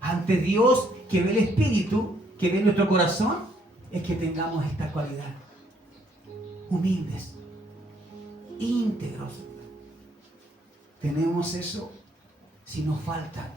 ante Dios que ve el espíritu, que ve nuestro corazón, es que tengamos esta cualidad. Humildes, íntegros. Tenemos eso. Si nos falta,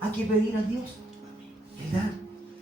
hay que pedir a Dios.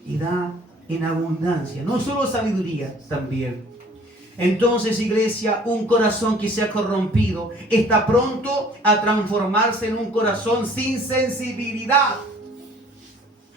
Y da en abundancia. No solo sabiduría, también. Entonces, iglesia, un corazón que se ha corrompido está pronto a transformarse en un corazón sin sensibilidad.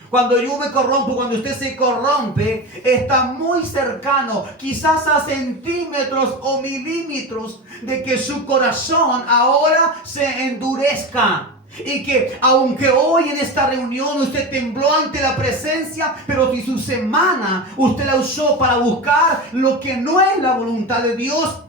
Cuando yo me corrompo, cuando usted se corrompe, está muy cercano, quizás a centímetros o milímetros, de que su corazón ahora se endurezca. Y que aunque hoy en esta reunión usted tembló ante la presencia, pero si su semana usted la usó para buscar lo que no es la voluntad de Dios,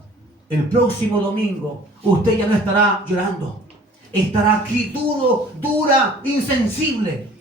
el próximo domingo usted ya no estará llorando. Estará aquí duro, dura, insensible.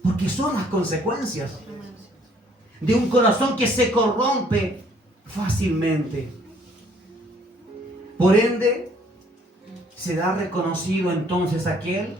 Porque son las consecuencias de un corazón que se corrompe fácilmente. Por ende, será reconocido entonces aquel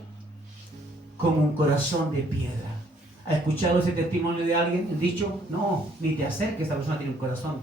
como un corazón de piedra. ¿Ha escuchado ese testimonio de alguien? ¿Han dicho? No, ni te acerques, esa persona tiene un corazón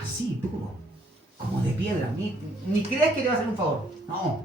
así, duro, como de piedra. Ni creas que te va a hacer un favor. No.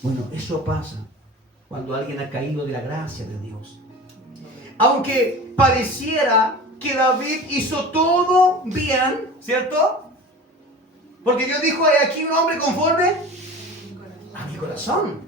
Bueno, eso pasa cuando alguien ha caído de la gracia de Dios. Aunque pareciera que David hizo todo bien, ¿cierto? Porque Dios dijo, hay aquí un hombre conforme a mi corazón.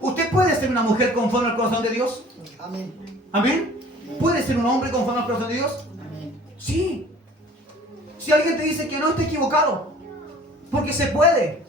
¿Usted puede ser una mujer conforme al corazón de Dios? Amén. ¿Amén? ¿Puede ser un hombre conforme al corazón de Dios? Amén. Sí. Si alguien te dice que no, está equivocado. Porque se puede.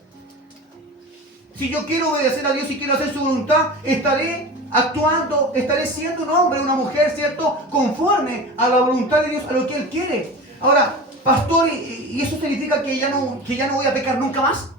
Si yo quiero obedecer a Dios y quiero hacer su voluntad, estaré actuando, estaré siendo un hombre, una mujer, ¿cierto? Conforme a la voluntad de Dios, a lo que Él quiere. Ahora, pastor, ¿y eso significa que ya no voy a pecar nunca más?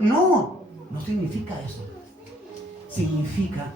No significa eso. Significa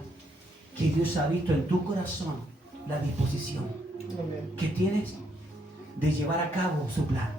que Dios ha visto en tu corazón la disposición que tienes de llevar a cabo su plan.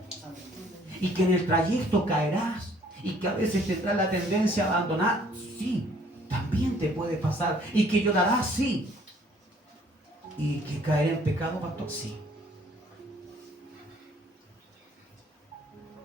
Y que en el trayecto caerás y que a veces te trae la tendencia a abandonar. Sí, también te puede pasar. Y que llorarás, sí. Y que caeré en pecado, pastor, sí.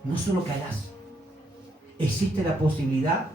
No solo caerás, existe la posibilidad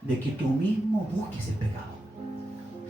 de que tú mismo busques el pecado,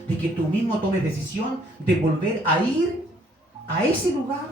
de que tú mismo tomes decisión de volver a ir a ese lugar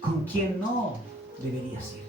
con quien no deberías ir,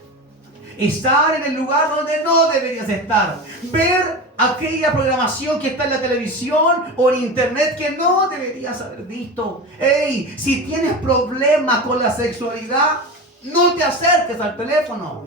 estar en el lugar donde no deberías estar, ver aquella programación que está en la televisión o en internet que no deberías haber visto. Hey, si tienes problemas con la sexualidad, no te acerques al teléfono,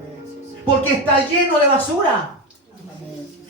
porque está lleno de basura.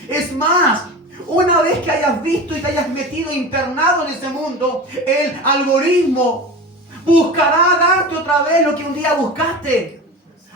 Es más, una vez que hayas visto y te hayas metido internado en ese mundo, el algoritmo buscará darte otra vez lo que un día buscaste.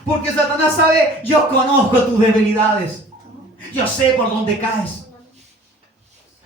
Porque Satanás sabe, yo conozco tus debilidades. Yo sé por dónde caes.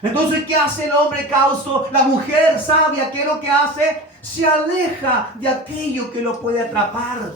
Entonces, ¿qué hace el hombre causo? La mujer sabia, ¿qué es lo que hace? Se aleja de aquello que lo puede atrapar.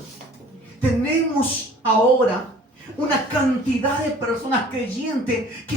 Tenemos ahora una cantidad de personas creyentes que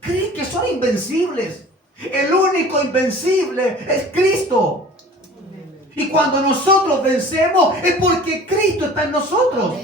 creen que son invencibles. El único invencible es Cristo. Y cuando nosotros vencemos es porque Cristo está en nosotros.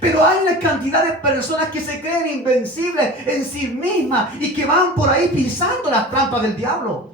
Pero hay una cantidad de personas que se creen invencibles en sí mismas y que van por ahí pisando las trampas del diablo.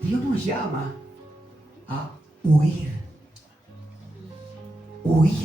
Dios nos llama a huir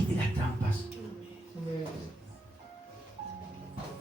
de las trampas.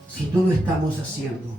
Si no lo estamos haciendo,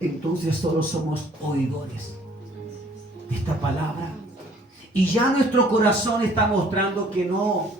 entonces solo somos oidores de esta palabra y ya nuestro corazón está mostrando que no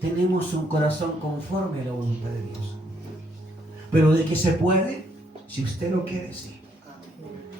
tenemos un corazón conforme a la voluntad de Dios. Pero de que se puede, si usted lo quiere, sí.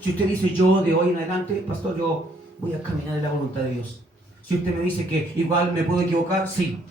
Si usted dice, yo de hoy en adelante, pastor, yo voy a caminar en la voluntad de Dios. Si usted me dice que igual me puedo equivocar, sí.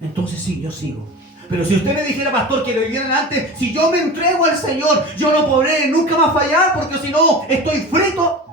Entonces sí, yo sigo. Pero si usted me dijera, pastor, que de hoy en adelante, si yo me entrego al Señor, yo no podré nunca más fallar, porque si no, estoy frito.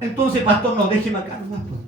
Entonces, pastor, no, déjeme acá nomás, pues.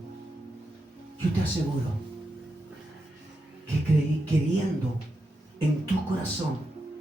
Yo te aseguro que queriendo en tu corazón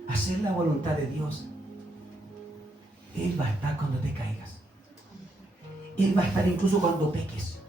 hacer la voluntad de Dios, Él va a estar cuando te caigas. Él va a estar incluso cuando peques,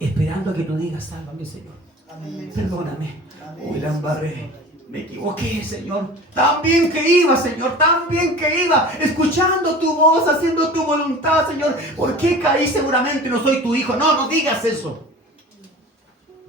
esperando a que tú digas, sálvame, Señor. Amén. Perdóname. Hoy la embarré. Me equivoqué, Señor. Tan bien que iba, Señor. Tan bien que iba. Escuchando tu voz, haciendo tu voluntad, Señor. ¿Por qué caí? Seguramente no soy tu hijo. No digas eso.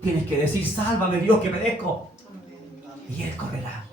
Tienes que decir, sálvame, Dios, que merezco. Y Él correrá.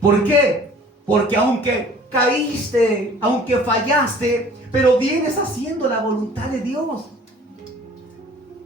¿Por qué? Porque aunque caíste, aunque fallaste, pero vienes haciendo la voluntad de Dios.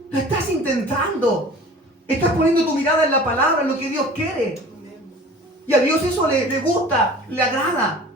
Lo estás intentando. Estás poniendo tu mirada en la palabra, en lo que Dios quiere. Y a Dios eso le gusta, le agrada.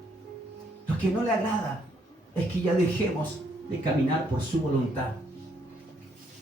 Lo que no le agrada es que ya dejemos de caminar por su voluntad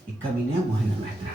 y caminemos en la nuestra.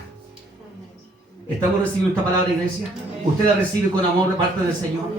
¿Estamos recibiendo esta palabra, iglesia? ¿Usted la recibe con amor de parte del Señor?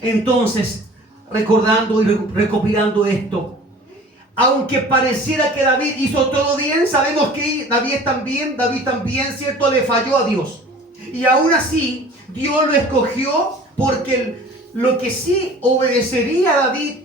Entonces, recordando y recopilando esto, aunque pareciera que David hizo todo bien, sabemos que David también, ¿cierto?, le falló a Dios. Y aún así, Dios lo escogió porque lo que sí obedecería a David,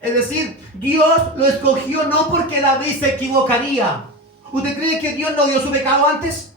es decir, Dios lo escogió no porque David se equivocaría. ¿Usted cree que Dios no dio su pecado antes?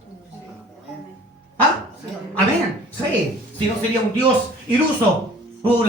¿Ah? Amén. Sí. Si no sería un Dios iluso.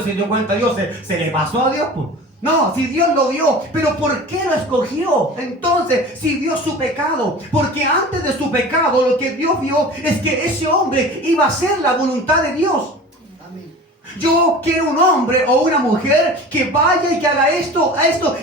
Se dio cuenta Dios, se le pasó a Dios, pues. No, si Dios lo vio, pero ¿por qué lo escogió? Entonces, si vio su pecado, porque antes de su pecado lo que Dios vio es que ese hombre iba a hacer la voluntad de Dios. Amén. Yo quiero un hombre o una mujer que vaya y que haga esto,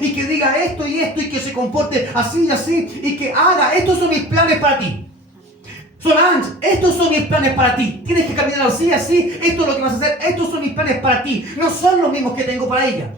y que diga esto y esto y que se comporte así y así y que haga, estos son mis planes para ti. Solange, estos son mis planes para ti. Tienes que caminar así, así, esto es lo que vas a hacer, estos son mis planes para ti. No son los mismos que tengo para ella.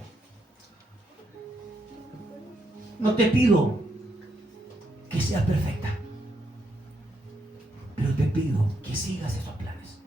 No te pido que seas perfecta, pero te pido que sigas esos planes.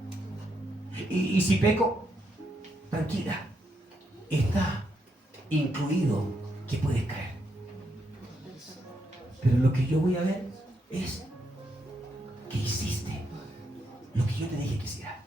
Y si peco, tranquila, está incluido que puedes caer. Pero lo que yo voy a ver es que hiciste lo que yo te dije que hiciera.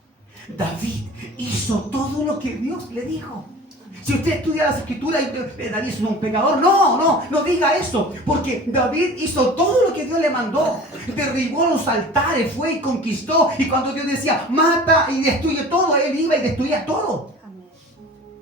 David hizo todo lo que Dios le dijo. Si usted estudia las escrituras y David es un pecador, no diga eso, porque David hizo todo lo que Dios le mandó. Derribó los altares, fue y conquistó, y cuando Dios decía mata y destruye todo, él iba y destruía todo.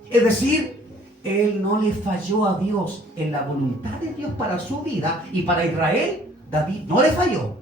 Es decir, él no le falló a Dios en la voluntad de Dios para su vida y para Israel. David no le falló.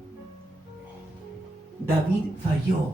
David falló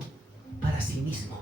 para sí mismo.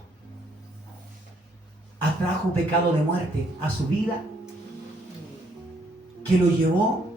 Atrajo pecado de muerte a su vida, que lo llevó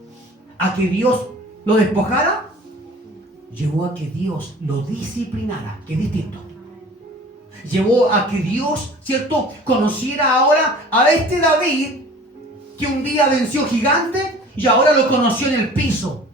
a que Dios lo despojara, llevó a que Dios lo disciplinara, que es distinto. Llevó a que Dios, ¿cierto?, conociera ahora a este David que un día venció gigante y ahora lo conoció en el piso,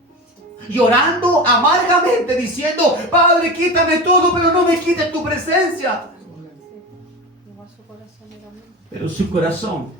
llorando amargamente, diciendo: Padre, quítame todo, pero no me quites tu presencia. Pero su corazón,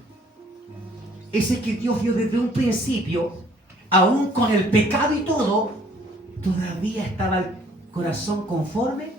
ese que Dios vio desde un principio, aún con el pecado y todo, todavía estaba el corazón conforme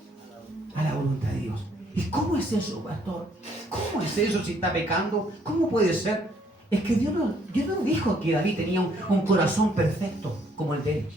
a la voluntad de Dios. ¿Y cómo es eso, pastor? ¿Cómo es eso si está pecando? ¿Cómo puede ser? Es que Dios no dijo que David tenía un corazón perfecto como el de él,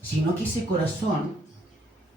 sino que ese corazón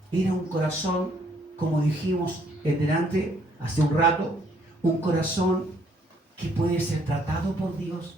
era un corazón, como dijimos delante hace un rato, un corazón que puede ser tratado por Dios,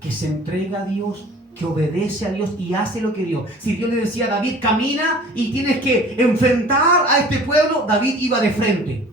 que se entrega a Dios, que obedece a Dios y hace lo que Dios. Si Dios le decía a David: camina y tienes que enfrentar a este pueblo, David iba de frente.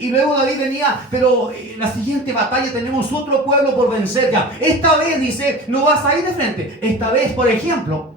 Y luego David venía: pero en la siguiente batalla tenemos otro pueblo por vencer ya. Esta vez, dice, no vas a ir de frente. Esta vez, por ejemplo,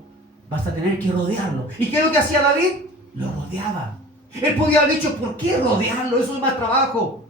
vas a tener que rodearlo. ¿Y qué es lo que hacía David? Lo rodeaba. Él podía haber dicho: ¿por qué rodearlo? Eso es más trabajo.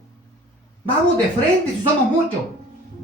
Vamos de frente si somos muchos.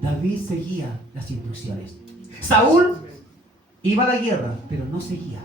David seguía las instrucciones. Saúl iba a la guerra, pero no seguía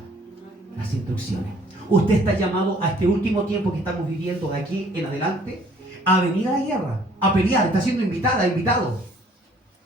las instrucciones. Usted está llamado a este último tiempo que estamos viviendo de aquí en adelante a venir a la guerra, a pelear. Está siendo invitado.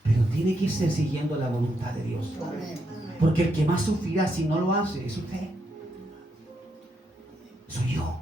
Pero tiene que ser siguiendo la voluntad de Dios. Porque el que más sufrirá si no lo hace es usted. Soy yo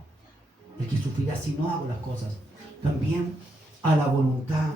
el que sufrirá si no hago las cosas. También a la voluntad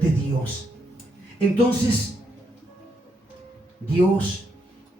de Dios. Entonces, Dios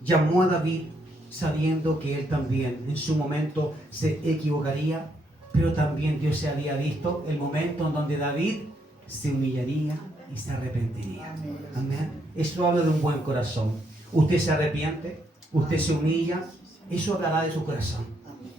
llamó a David sabiendo que él también en su momento se equivocaría, pero también Dios se había visto el momento en donde David se humillaría y se arrepentiría. Amén. Eso habla de un buen corazón. Usted se arrepiente, usted se humilla, eso hablará de su corazón.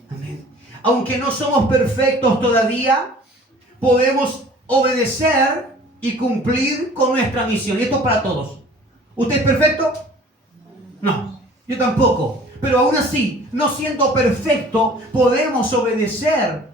Amén. Aunque no somos perfectos todavía, podemos obedecer y cumplir con nuestra misión. Y esto es para todos. ¿Usted es perfecto? No, yo tampoco. Pero aún así, no siendo perfecto, podemos obedecer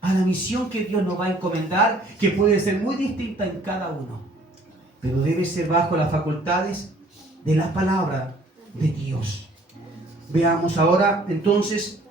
a la misión que Dios nos va a encomendar, que puede ser muy distinta en cada uno. Pero debe ser bajo las facultades de la palabra de Dios. Veamos ahora, entonces,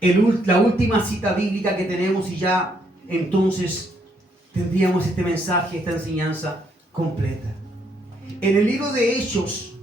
la última cita bíblica que tenemos y ya entonces tendríamos este mensaje, esta enseñanza completa. En el libro de Hechos,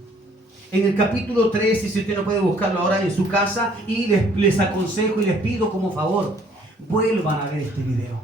en el capítulo 13, si usted no puede buscarlo ahora en su casa, y les aconsejo y les pido como favor, vuelvan a ver este video.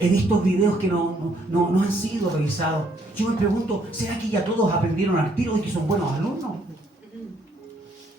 En estos videos que no han sido revisados, yo me pregunto, ¿será que ya todos aprendieron al tiro y que son buenos alumnos?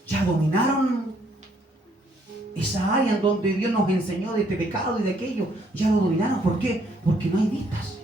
¿Ya dominaron esa área en donde Dios nos enseñó de este pecado y de aquello? Ya lo dominaron. ¿Por qué? Porque no hay vistas.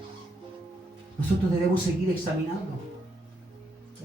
nosotros debemos seguir examinando,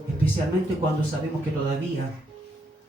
especialmente cuando sabemos que todavía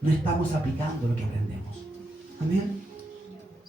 no estamos aplicando lo que aprendemos. Amén.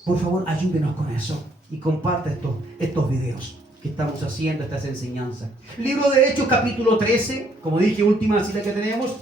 Por favor, ayúdenos con eso y comparte estos videos que estamos haciendo, estas enseñanzas. Libro de Hechos, capítulo 13, como dije, última cita que tenemos,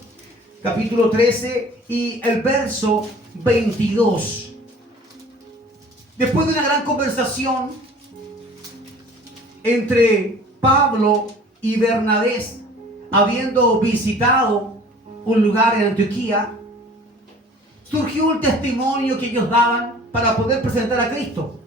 capítulo 13 y el verso 22. Después de una gran conversación entre Pablo y Bernabé, habiendo visitado un lugar en Antioquía, surgió un testimonio que ellos daban para poder presentar a Cristo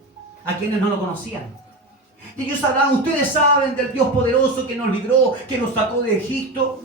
a quienes no lo conocían. Y ellos hablaban: ustedes saben del Dios poderoso que nos libró, que nos sacó de Egipto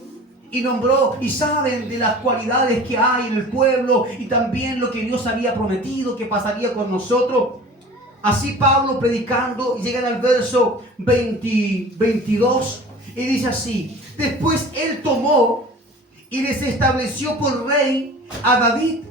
y nombró, y saben de las cualidades que hay en el pueblo y también lo que Dios había prometido que pasaría con nosotros. Así Pablo predicando, y llegan al verso 22 y dice así: después él tomó y les estableció por rey a David,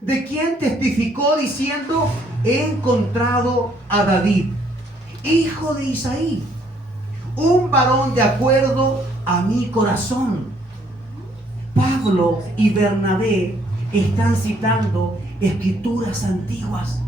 de quien testificó diciendo: he encontrado a David, hijo de Isaí, un varón de acuerdo a mi corazón. Pablo y Bernabé están citando escrituras antiguas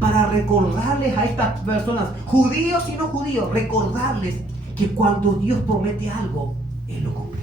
para recordarles a estas personas, judíos y no judíos, recordarles que cuando Dios promete algo, Él lo cumple.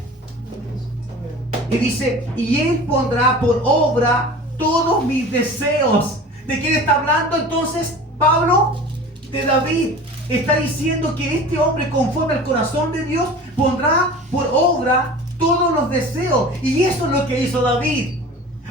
Y dice: y Él pondrá por obra todos mis deseos. ¿De quién está hablando entonces Pablo? De David. Está diciendo que este hombre, conforme al corazón de Dios, pondrá por obra todos los deseos. Y eso es lo que hizo David.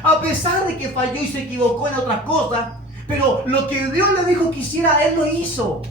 A pesar de que falló y se equivocó en otras cosas, pero lo que Dios le dijo que hiciera, Él lo hizo.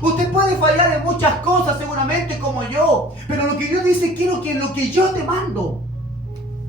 Usted puede fallar en muchas cosas seguramente como yo, pero lo que Dios dice: quiero que lo que yo te mando,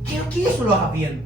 quiero que eso lo hagas bien.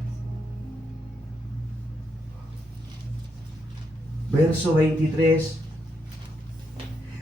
Verso 23.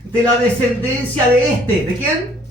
De la descendencia de este, ¿de quién?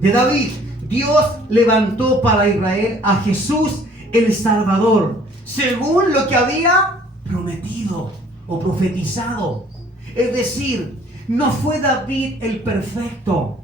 De David. Dios levantó para Israel a Jesús el Salvador, según lo que había prometido o profetizado. Es decir, no fue David el perfecto,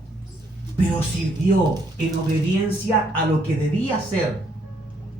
pero sirvió en obediencia a lo que debía hacer,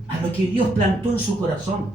a lo que Dios plantó en su corazón.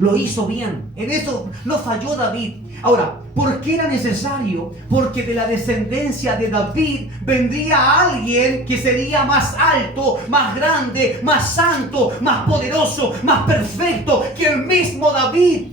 Lo hizo bien. En eso no falló David. Ahora, ¿por qué era necesario? Porque de la descendencia de David vendría alguien que sería más alto, más grande, más santo, más poderoso, más perfecto que el mismo David.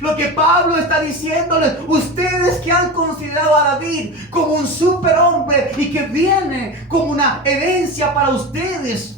Lo que Pablo está diciéndoles: ustedes que han considerado a David como un superhombre y que viene como una herencia para ustedes,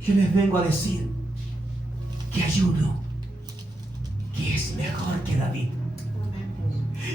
yo les vengo a decir que hay uno que es mejor que David,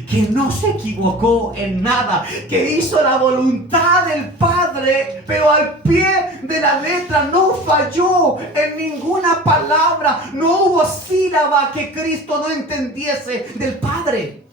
que no se equivocó en nada, que hizo la voluntad del Padre, pero al pie de la letra, no falló en ninguna palabra, no hubo sílaba que Cristo no entendiese del Padre,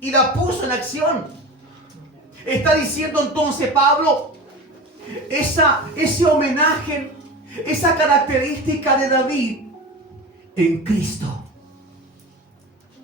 y la puso en acción. Está diciendo entonces Pablo, ese homenaje, esa característica de David en Cristo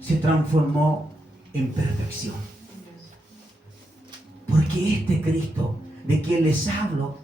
se transformó en perfección. Porque este Cristo de quien les hablo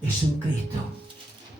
es un Cristo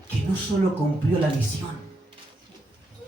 que no solo cumplió la misión,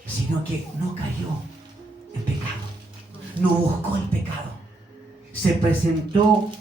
sino que no cayó en pecado, no buscó el pecado, se presentó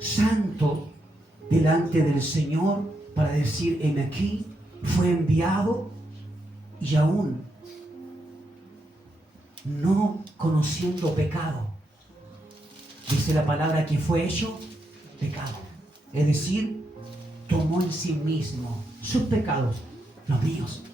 santo delante del Señor para decir: heme aquí, fue enviado, y aún no conociendo pecado, dice la palabra que fue hecho pecado. Es decir, tomó en sí mismo sus pecados, los míos,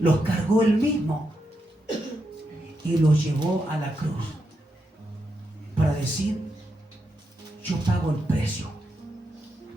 los cargó él mismo y los llevó a la cruz para decir: yo pago el precio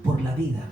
por la vida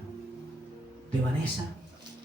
de Vanessa,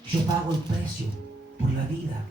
yo pago el precio por la vida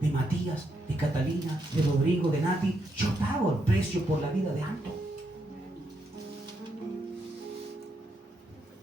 de Matías, de Catalina, de Rodrigo, de Nati, yo pago el precio por la vida de Anto.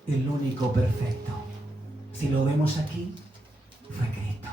El único perfecto, si lo vemos aquí, fue Cristo.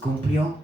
Cumplió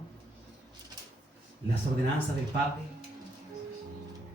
las ordenanzas del Padre,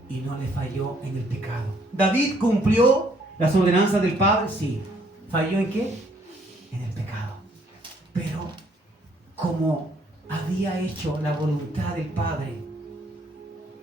y no le falló en el pecado. David cumplió las ordenanzas del Padre, sí. ¿Falló en qué? En el pecado. Pero como había hecho la voluntad del Padre,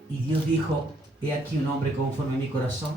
y Dios dijo, he aquí un hombre conforme a mi corazón,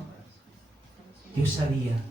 Dios sabía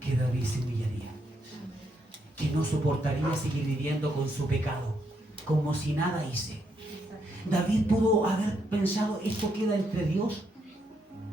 que David se humillaría, que no soportaría seguir viviendo con su pecado, como si nada hice. David pudo haber pensado, esto queda entre Dios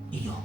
y yo.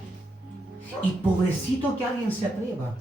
Y pobrecito que alguien se atreva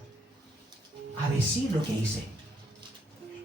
a decir lo que hice.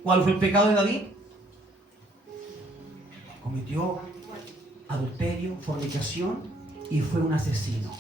¿Cuál fue el pecado de David? Cometió adulterio, fornicación y fue un asesino.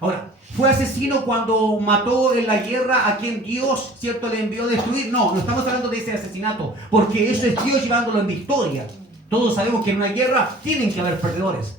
Ahora, ¿fue asesino cuando mató en la guerra a quien Dios, cierto, le envió a destruir? No estamos hablando de ese asesinato, porque eso es Dios llevándolo en victoria. Todos sabemos que en una guerra tienen que haber perdedores.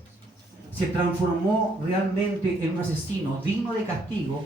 Se transformó realmente en un asesino digno de castigo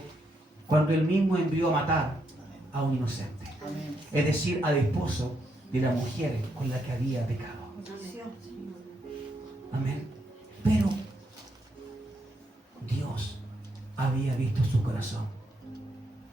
cuando él mismo envió a matar a un inocente. Es decir, al esposo de la mujer con la que había pecado. Amén. Pero Dios había visto su corazón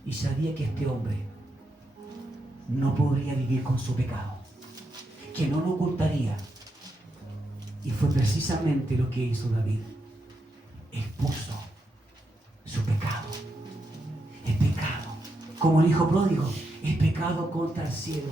y sabía que este hombre no podría vivir con su pecado, que no lo ocultaría. Y fue precisamente lo que hizo David. Expuso su pecado. Es pecado. Como el hijo pródigo, es pecado contra el cielo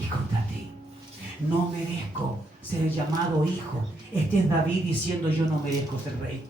y contra ti. No merezco ser llamado hijo. Este es David diciendo, yo no merezco ser rey.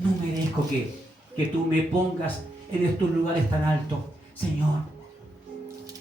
No merezco que tú me pongas en estos lugares tan altos. Señor,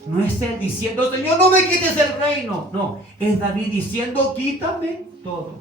no es él diciendo, Señor, no me quites el reino. No, es David diciendo, quítame todo.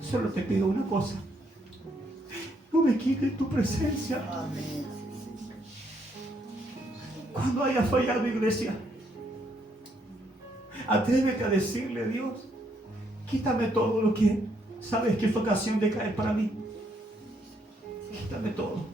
Solo te pido una cosa. No me quites tu presencia. Cuando haya fallado, iglesia, atrévete a decirle a Dios, quítame todo lo que sabes que es ocasión de caer para mí. Quítame todo.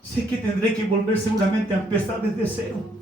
Sé que tendré que volver seguramente a empezar desde cero.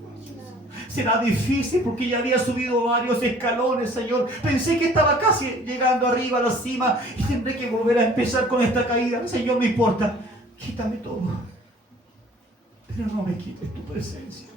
Será difícil porque ya había subido varios escalones, Señor. Pensé que estaba casi llegando arriba a la cima y tendré que volver a empezar con esta caída. Señor, no importa. Quítame todo. Pero no me quites tu presencia.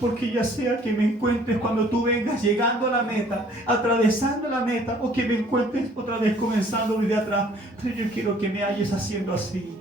Porque ya sea que me encuentres cuando tú vengas llegando a la meta, atravesando la meta, o que me encuentres otra vez comenzando desde atrás. Pero yo quiero que me halles haciendo así.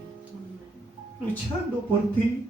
Luchando por ti.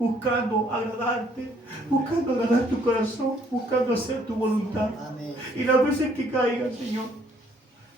Buscando agradarte, buscando agradar tu corazón, buscando hacer tu voluntad. Amén. Y las veces que caiga, Señor,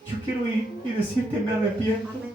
yo quiero ir y decirte me arrepiento. Amén.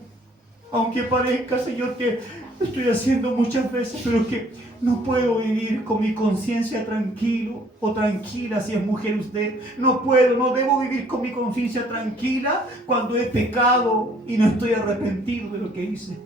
Aunque parezca, Señor, que lo estoy haciendo muchas veces, pero que no puedo vivir con mi conciencia tranquilo o tranquila si es mujer usted. No puedo, no debo vivir con mi conciencia tranquila cuando he pecado y no estoy arrepentido de lo que hice.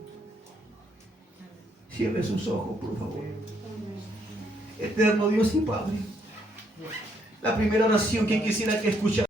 Cierre sus ojos, por favor. Eterno Dios y Padre, la primera oración que quisiera que escuchara